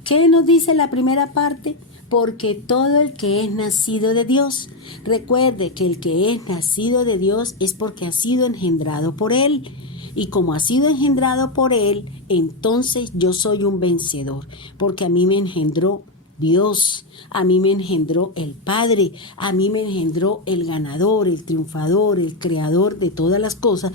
¿qué nos dice la primera parte? Porque todo el que es nacido de Dios. Recuerde que el que es nacido de Dios es porque ha sido engendrado por Él. Y como ha sido engendrado por Él, entonces yo soy un vencedor, porque a mí me engendró Dios, a mí me engendró el Padre, a mí me engendró el ganador, el triunfador, el creador de todas las cosas.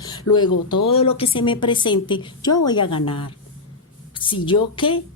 Luego, todo lo que se me presente, yo voy a ganar. Si yo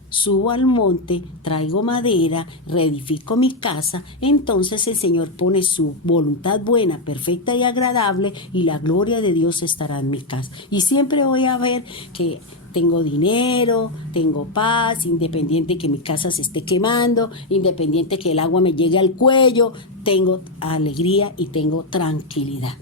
subo al monte, traigo madera, reedifico mi casa, entonces el Señor pone su voluntad buena, perfecta y agradable, y la gloria de Dios estará en mi casa. Y siempre voy a ver que tengo dinero, tengo paz, independiente que mi casa se esté quemando, independiente que el agua me llegue al cuello, tengo alegría y tengo tranquilidad.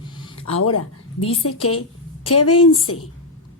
Ahora, dice que vence.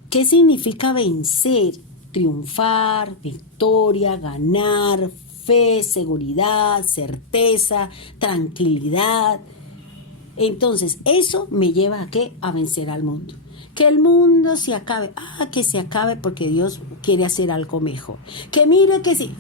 ¿Qué significa vencer? Triunfar, victoria, ganar, fe, seguridad, certeza, tranquilidad. Entonces, eso me lleva ¿a qué? A vencer al mundo. Que el mundo se acabe. Que se acabe porque Dios quiere hacer algo mejor. Que mire que sí.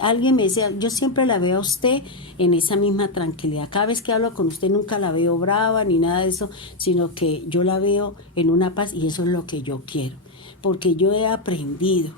Alguien me decía, yo siempre la veo a usted en esa misma tranquilidad. Cada vez que hablo con usted nunca la veo brava ni nada de eso, sino que yo la veo en una paz y eso es lo que yo quiero. Porque yo he aprendido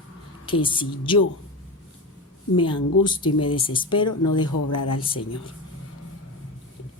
que si yo me angustio y me desespero, no dejo obrar al Señor.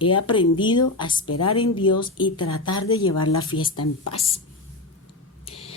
He aprendido a esperar en Dios y tratar de llevar la fiesta en paz.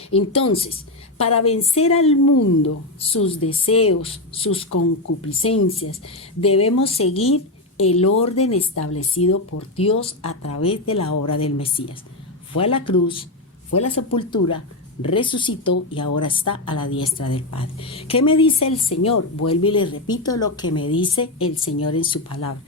Entonces, para vencer al mundo, sus deseos, sus concupiscencias, debemos seguir el orden establecido por Dios a través de la obra del Mesías. Fue a la cruz, fue a la sepultura, resucitó y ahora está a la diestra del Padre. ¿Qué me dice el Señor? Vuelvo y le repito lo que me dice el Señor en su palabra.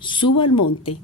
Suba al monte,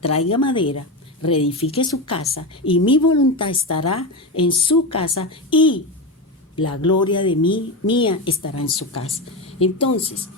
traiga madera, reedifique su casa y mi voluntad estará en su casa y la gloria de mía estará en su casa. Entonces,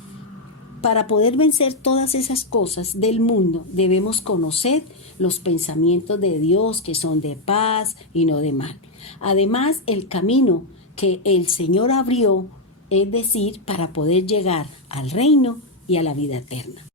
para poder vencer todas esas cosas del mundo, debemos conocer los pensamientos de Dios que son de paz y no de mal. Además, el camino que el Señor abrió, es decir, para poder llegar al reino y a la vida eterna.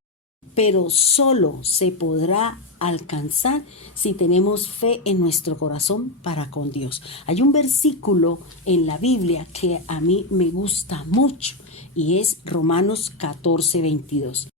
Pero solo se podrá alcanzar si tenemos fe en nuestro corazón para con Dios. Hay un versículo en la Biblia que a mí me gusta mucho y es Romanos 14:22.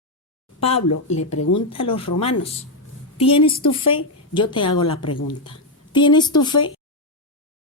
Pablo le pregunta a los romanos, ¿tienes tu fe? Yo te hago la pregunta, ¿tienes tu fe?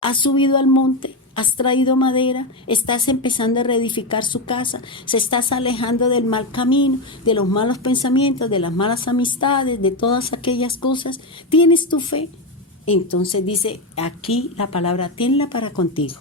¿Has subido al monte? ¿Has traído madera? ¿Estás empezando a reedificar su casa? ¿Se estás alejando del mal camino, de los malos pensamientos, de las malas amistades, de todas aquellas cosas? ¿Tienes tu fe? Entonces dice aquí la palabra, tenla para contigo.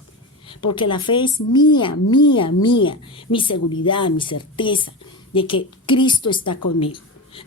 Porque la fe es mía, mi seguridad, mi certeza de que Cristo está conmigo,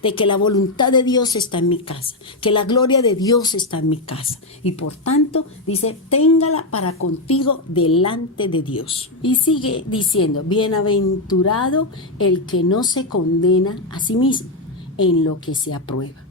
de que la voluntad de Dios está en mi casa, que la gloria de Dios está en mi casa. Y por tanto, dice, téngala para contigo delante de Dios. Y sigue diciendo, bienaventurado el que no se condena a sí mismo en lo que se aprueba.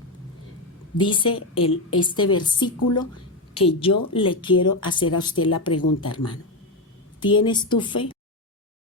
Dice este versículo que yo le quiero hacer a usted la pregunta, hermano. ¿Tienes tu fe?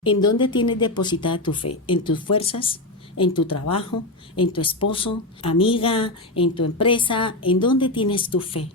¿En dónde tienes depositada tu fe? ¿En tus fuerzas? ¿En tu trabajo? ¿En tu esposo? ¿Amiga? ¿En tu empresa? ¿En dónde tienes tu fe?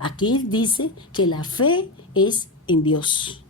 Aquí dice que la fe es en Dios,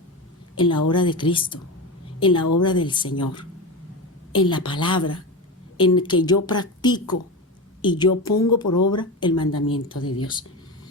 en la obra de Cristo, en la obra del Señor, en la palabra, en que yo practico y yo pongo por obra el mandamiento de Dios.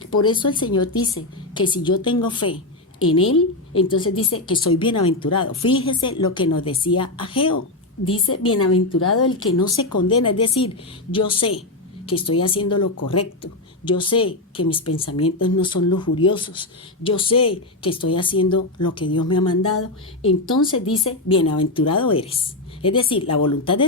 Por eso el Señor dice que si yo tengo fe en Él, entonces dice que soy bienaventurado. Fíjese lo que nos decía Ageo. Dice, bienaventurado el que no se condena. Es decir, yo sé que estoy haciendo lo correcto. Yo sé que mis pensamientos no son lujuriosos. Yo sé que estoy haciendo lo que Dios me ha mandado. Entonces dice, bienaventurado eres. Es decir, la voluntad de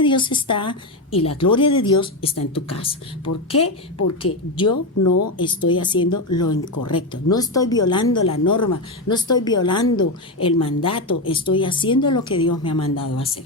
Dios está y la gloria de Dios está en tu casa. ¿Por qué? Porque yo no estoy haciendo lo incorrecto. No estoy violando la norma. No estoy violando el mandato. Estoy haciendo lo que Dios me ha mandado hacer.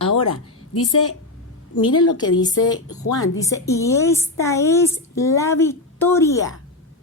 Ahora, dice, miren lo que dice Juan, dice, y esta es la victoria.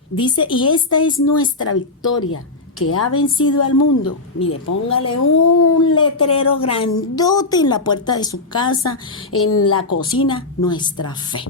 Dice, y esta es nuestra victoria, que ha vencido al mundo. Mire, póngale un letrero grandote en la puerta de su casa, en la cocina, nuestra fe.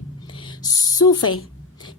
Su fe,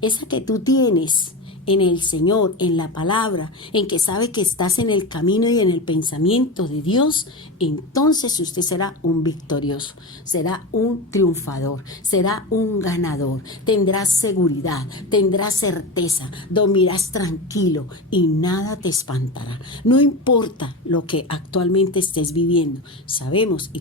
esa que tú tienes en el Señor, en la palabra, en que sabe que estás en el camino y en el pensamiento de Dios, entonces usted será un victorioso, será un triunfador, será un ganador, tendrás seguridad, tendrás certeza, dormirás tranquilo y nada te espantará. No importa lo que actualmente estés viviendo, sabemos y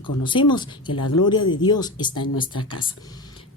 conocemos que la gloria de Dios está en nuestra casa.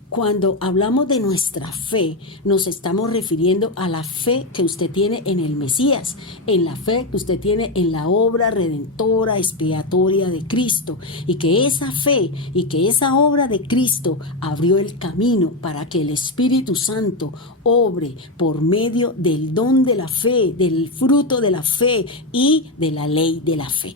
Cuando hablamos de nuestra fe, nos estamos refiriendo a la fe que usted tiene en el Mesías, en la fe que usted tiene en la obra redentora, expiatoria de Cristo, y que esa fe y que esa obra de Cristo abrió el camino para que el Espíritu Santo obre por medio del don de la fe, del fruto de la fe y de la ley de la fe.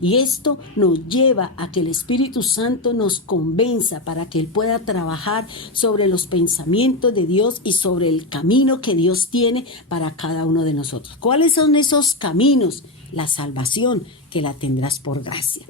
Y esto nos lleva a que el Espíritu Santo nos convenza para que Él pueda trabajar sobre los pensamientos de Dios y sobre el camino que Dios tiene para cada uno de nosotros. ¿Cuáles son esos caminos? La salvación, que la tendrás por gracia.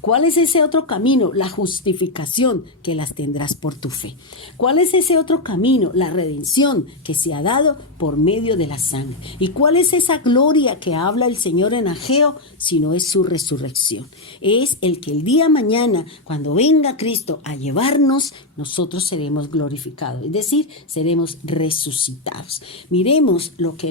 ¿Cuál es ese otro camino? La justificación, que las tendrás por tu fe. ¿Cuál es ese otro camino? La redención, que se ha dado por medio de la sangre. ¿Y cuál es esa gloria que habla el Señor en Ageo? Si no es su resurrección. Es el que el día mañana, cuando venga Cristo a llevarnos, nosotros seremos glorificados. Es decir, seremos resucitados. Miremos lo que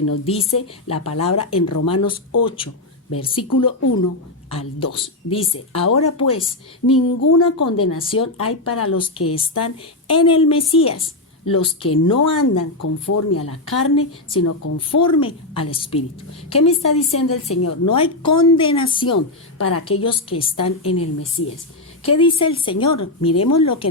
nos dice la palabra en Romanos 8, versículo 1 al 2. Dice, ahora pues, ninguna condenación hay para los que están en el Mesías, los que no andan conforme a la carne, sino conforme al Espíritu. ¿Qué me está diciendo el Señor? No hay condenación para aquellos que están en el Mesías. ¿Qué dice el Señor? Miremos lo que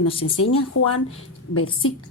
nos enseña Juan,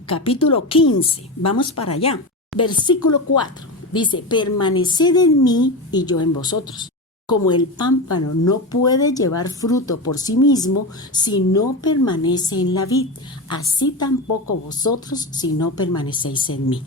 capítulo 15. Vamos para allá. Versículo 4. Dice, permaneced en mí y yo en vosotros. Como el pámpano no puede llevar fruto por sí mismo si no permanece en la vid, así tampoco vosotros si no permanecéis en mí.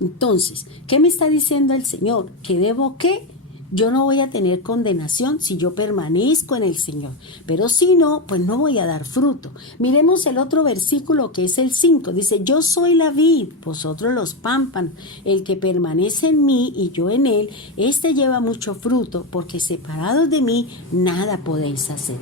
Entonces, ¿qué me está diciendo el Señor? ¿Que debo qué? Yo no voy a tener condenación si yo permanezco en el Señor, pero si no, pues no voy a dar fruto. Miremos el otro versículo que es el 5, dice, yo soy la vid, vosotros los pámpanos, el que permanece en mí y yo en él, este lleva mucho fruto, porque separados de mí nada podéis hacer.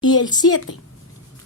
Y el 7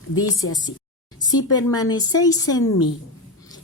dice así, si permanecéis en mí,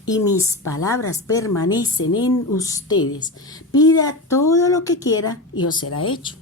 y mis palabras permanecen en ustedes, pida todo lo que quiera y os será hecho.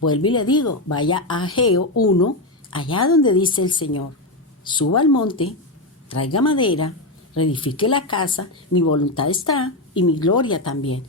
Vuelvo y le digo, vaya a Ageo 1, allá donde dice el Señor, suba al monte, traiga madera, reedifique la casa, mi voluntad está y mi gloria también.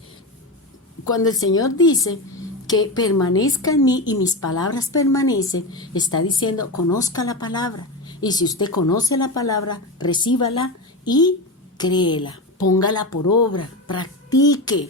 Cuando el Señor dice que permanezca en mí y mis palabras permanecen, está diciendo, conozca la palabra. Y si usted conoce la palabra, recíbala y créela, póngala por obra, practique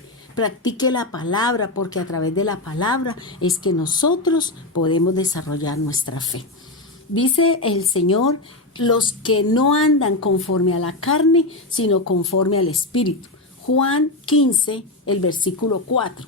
la palabra, porque a través de la palabra es que nosotros podemos desarrollar nuestra fe. Dice el Señor, los que no andan conforme a la carne, sino conforme al Espíritu. Juan 15, el versículo 4.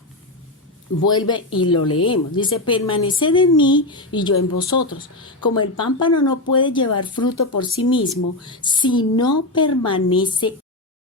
Vuelve y lo leemos. Dice, permaneced en mí y yo en vosotros. Como el pámpano no puede llevar fruto por sí mismo si no permanece en la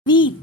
vid.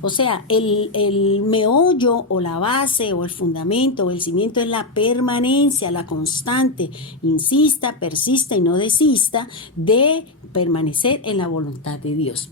O sea, el meollo o la base o el fundamento o el cimiento es la permanencia, la constante. Insista, persista y no desista de permanecer en la voluntad de Dios.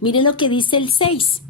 Mire lo que dice el 6.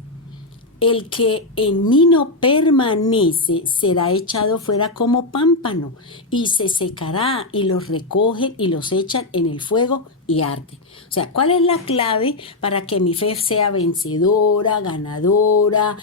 El que en mí no permanece será echado fuera como pámpano y se secará, y los recogen y los echan en el fuego y arde. O sea, ¿cuál es la clave para que mi fe sea vencedora, ganadora,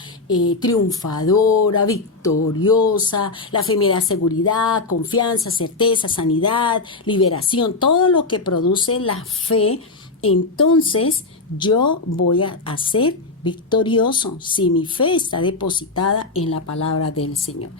triunfadora, victoriosa? La fe me da seguridad, confianza, certeza, sanidad, liberación, todo lo que produce la fe. Entonces yo voy a ser victorioso si mi fe está depositada en la palabra del Señor.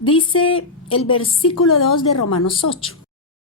Dice el versículo 2 de Romanos 8.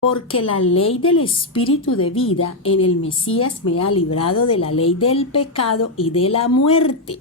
Porque la ley del Espíritu de vida en el Mesías me ha librado de la ley del pecado y de la muerte.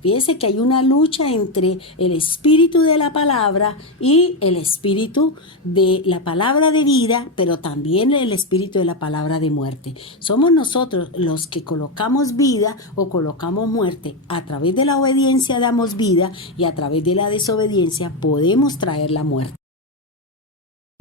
Fíjense que hay una lucha entre el espíritu de la palabra y el espíritu de la palabra de vida, pero también el espíritu de la palabra de muerte. Somos nosotros los que colocamos vida o colocamos muerte. A través de la obediencia damos vida y a través de la desobediencia podemos traer la muerte.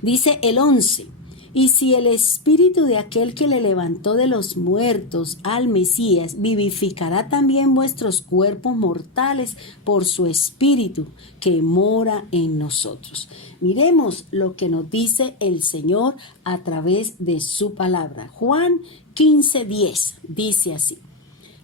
Dice el 11. Y si el espíritu de aquel que le levantó de los muertos al Mesías vivificará también vuestros cuerpos mortales por su espíritu que mora en nosotros. Miremos lo que nos dice el Señor a través de su palabra. Juan 15:10 dice así: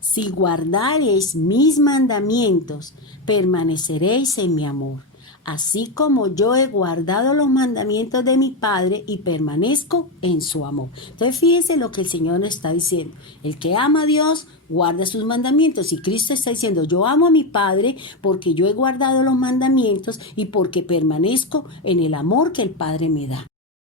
si guardareis mis mandamientos, permaneceréis en mi amor. Así como yo he guardado los mandamientos de mi Padre y permanezco en su amor. Entonces fíjense lo que el Señor nos está diciendo. El que ama a Dios guarda sus mandamientos. Y Cristo está diciendo, yo amo a mi Padre porque yo he guardado los mandamientos y porque permanezco en el amor que el Padre me da.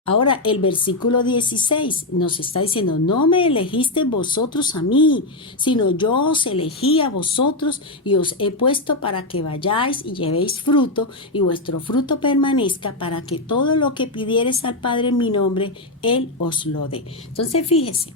Ahora el versículo 16 nos está diciendo, no me elegisteis vosotros a mí, sino yo os elegí a vosotros y os he puesto para que vayáis y llevéis fruto y vuestro fruto permanezca, para que todo lo que pidiereis al Padre en mi nombre, Él os lo dé. Entonces fíjese,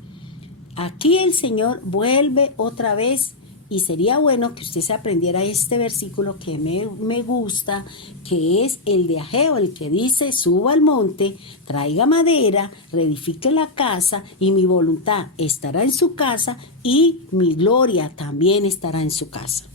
aquí el Señor vuelve otra vez. Y sería bueno que usted se aprendiera este versículo que me gusta, que es el de Ageo, el que dice, suba al monte, traiga madera, reedifique la casa, y mi voluntad estará en su casa, y mi gloria también estará en su casa.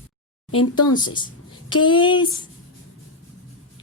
Entonces, ¿qué es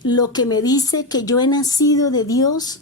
lo que me dice que yo he nacido de Dios?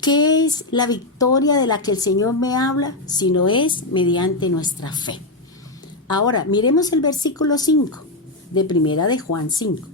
¿Qué es la victoria de la que el Señor me habla? Si no es mediante nuestra fe. Ahora, miremos el versículo 5 de primera de Juan 5.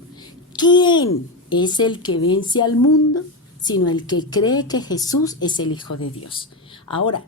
¿Quién es el que vence al mundo? Sino el que cree que Jesús es el Hijo de Dios. Ahora,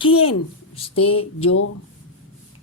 ¿quién? Usted, yo.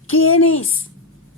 ¿Quién es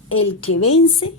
el que vence?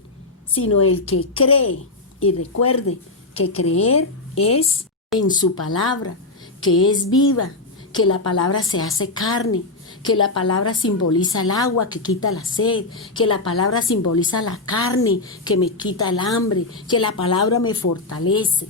Sino el que cree. Y recuerde que creer es en su palabra, que es viva, que la palabra se hace carne, que la palabra simboliza el agua que quita la sed, que la palabra simboliza la carne que me quita el hambre, que la palabra me fortalece.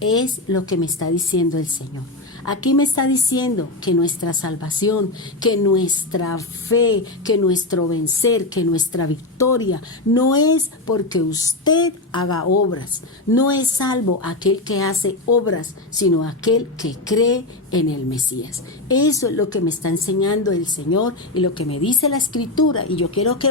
Es lo que me está diciendo el Señor. Aquí me está diciendo que nuestra salvación, que nuestra fe, que nuestro vencer, que nuestra victoria no es porque usted haga obras. No es salvo aquel que hace obras, sino aquel que cree en el Mesías. Eso es lo que me está enseñando el Señor y lo que me dice la Escritura. Y yo quiero que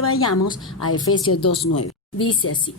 vayamos a Efesios 2:9. Dice así: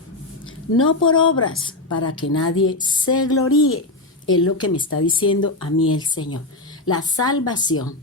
no por obras, para que nadie se gloríe. Es lo que me está diciendo a mí el Señor. La salvación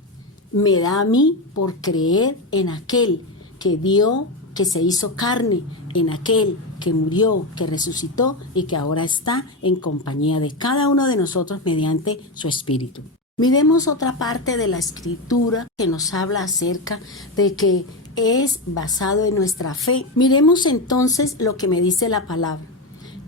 me da a mí por creer en aquel que dio, que se hizo carne, en aquel que murió, que resucitó y que ahora está en compañía de cada uno de nosotros mediante su Espíritu. Miremos otra parte de la Escritura que nos habla acerca de que es basado en nuestra fe. Miremos entonces lo que me dice la palabra.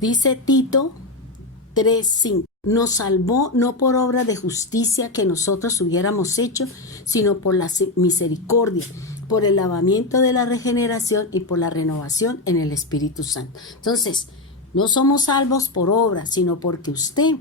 Dice Tito 3:5. Nos salvó no por obra de justicia que nosotros hubiéramos hecho, sino por la misericordia, por el lavamiento de la regeneración y por la renovación en el Espíritu Santo. Entonces, no somos salvos por obra, sino porque usted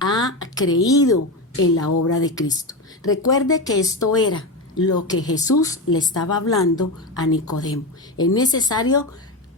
ha creído en la obra de Cristo. Recuerde que esto era lo que Jesús le estaba hablando a Nicodemo. Es necesario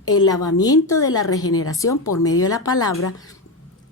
el lavamiento de la regeneración por medio de la palabra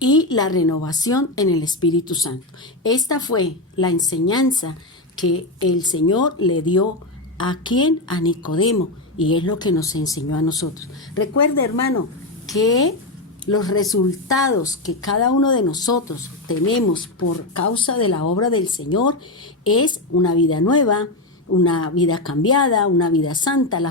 y la renovación en el Espíritu Santo. Esta fue la enseñanza que el Señor le dio ¿A quién? A Nicodemo. Y es lo que nos enseñó a nosotros. Recuerde, hermano, que los resultados que cada uno de nosotros tenemos por causa de la obra del Señor es una vida nueva, una vida cambiada, una vida santa, la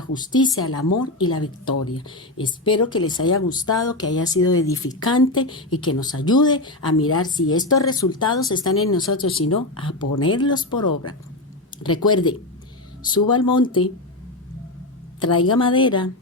justicia, el amor y la victoria. Espero que les haya gustado, que haya sido edificante y que nos ayude a mirar si estos resultados están en nosotros, si no, a ponerlos por obra. Recuerde, suba al monte, traiga madera,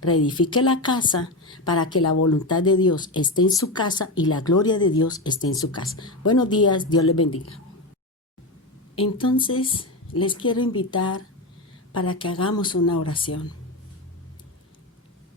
reedifique la casa para que la voluntad de Dios esté en su casa y la gloria de Dios esté en su casa. Buenos días, Dios les bendiga. Entonces, les quiero invitar para que hagamos una oración.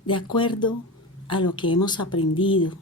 De acuerdo a lo que hemos aprendido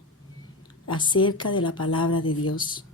acerca de la palabra de Dios,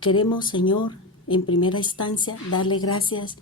queremos, Señor, en primera instancia, darle gracias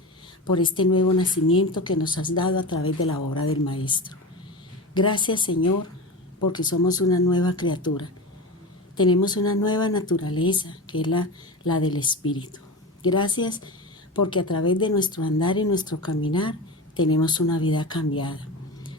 por este nuevo nacimiento que nos has dado a través de la obra del Maestro. Gracias, Señor, porque somos una nueva criatura. Tenemos una nueva naturaleza, que es la del Espíritu. Gracias porque a través de nuestro andar y nuestro caminar tenemos una vida cambiada.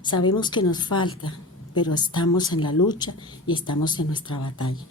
Sabemos que nos falta, pero estamos en la lucha y estamos en nuestra batalla.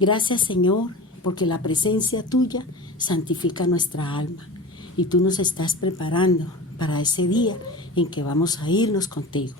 Gracias, Señor, porque la presencia tuya santifica nuestra alma y tú nos estás preparando para ese día en que vamos a irnos contigo.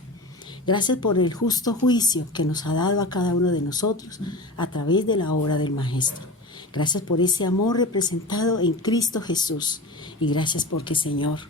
Gracias por el justo juicio que nos ha dado a cada uno de nosotros a través de la obra del Maestro. Gracias por ese amor representado en Cristo Jesús. Y gracias porque, Señor,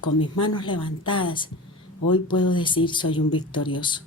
con mis manos levantadas, hoy puedo decir soy un victorioso,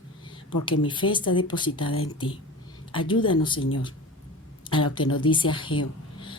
porque mi fe está depositada en ti. Ayúdanos, Señor, a lo que nos dice Ageo.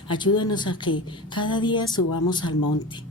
Ayúdanos a que cada día subamos al monte,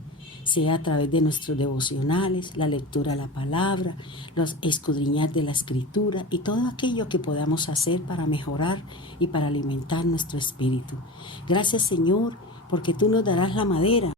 sea a través de nuestros devocionales, la lectura de la palabra, los escudriñar de la escritura y todo aquello que podamos hacer para mejorar y para alimentar nuestro espíritu. Gracias, Señor, porque tú nos darás la madera.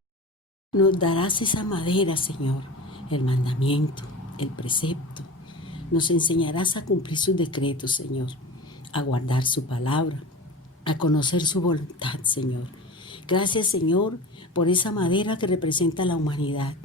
Nos darás esa madera, Señor, el mandamiento, el precepto. Nos enseñarás a cumplir sus decretos, Señor, a guardar su palabra, a conocer su voluntad, Señor. Gracias, Señor, por esa madera que representa la humanidad,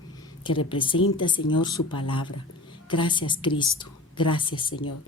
que representa, Señor, su palabra. Gracias, Cristo. Gracias, Señor.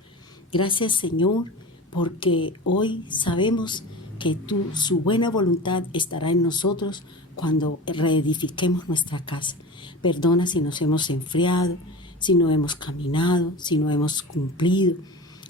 Gracias, Señor, porque hoy sabemos que su buena voluntad estará en nosotros cuando reedifiquemos nuestra casa. Perdona si nos hemos enfriado, si no hemos caminado, si no hemos cumplido,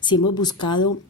si hemos buscado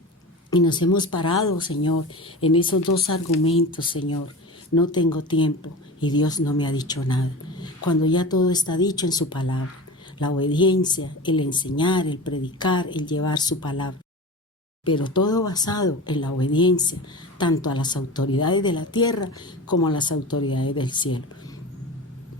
y nos hemos parado, Señor, en esos dos argumentos, Señor. No tengo tiempo y Dios no me ha dicho nada. Cuando ya todo está dicho en su palabra, la obediencia, el enseñar, el predicar, el llevar su palabra. Pero todo basado en la obediencia, tanto a las autoridades de la tierra como a las autoridades del cielo.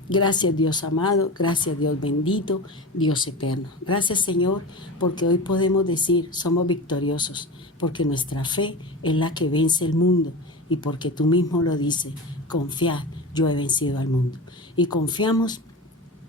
Gracias, Dios amado, gracias, Dios bendito, Dios eterno. Gracias, Señor, porque hoy podemos decir somos victoriosos, porque nuestra fe es la que vence el mundo y porque tú mismo lo dices, confiad, yo he vencido al mundo. Y confiamos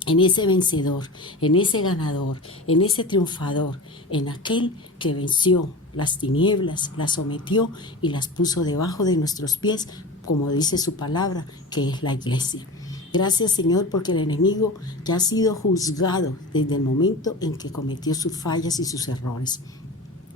en ese vencedor, en ese ganador, en ese triunfador, en aquel que venció las tinieblas, las sometió y las puso debajo de nuestros pies, como dice su palabra, que es la iglesia. Gracias, Señor, porque el enemigo ya ha sido juzgado desde el momento en que cometió sus fallas y sus errores.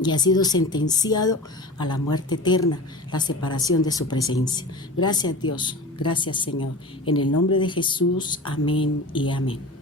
Y ha sido sentenciado a la muerte eterna, la separación de su presencia. Gracias, Dios. Gracias, Señor. En el nombre de Jesús, amén y amén.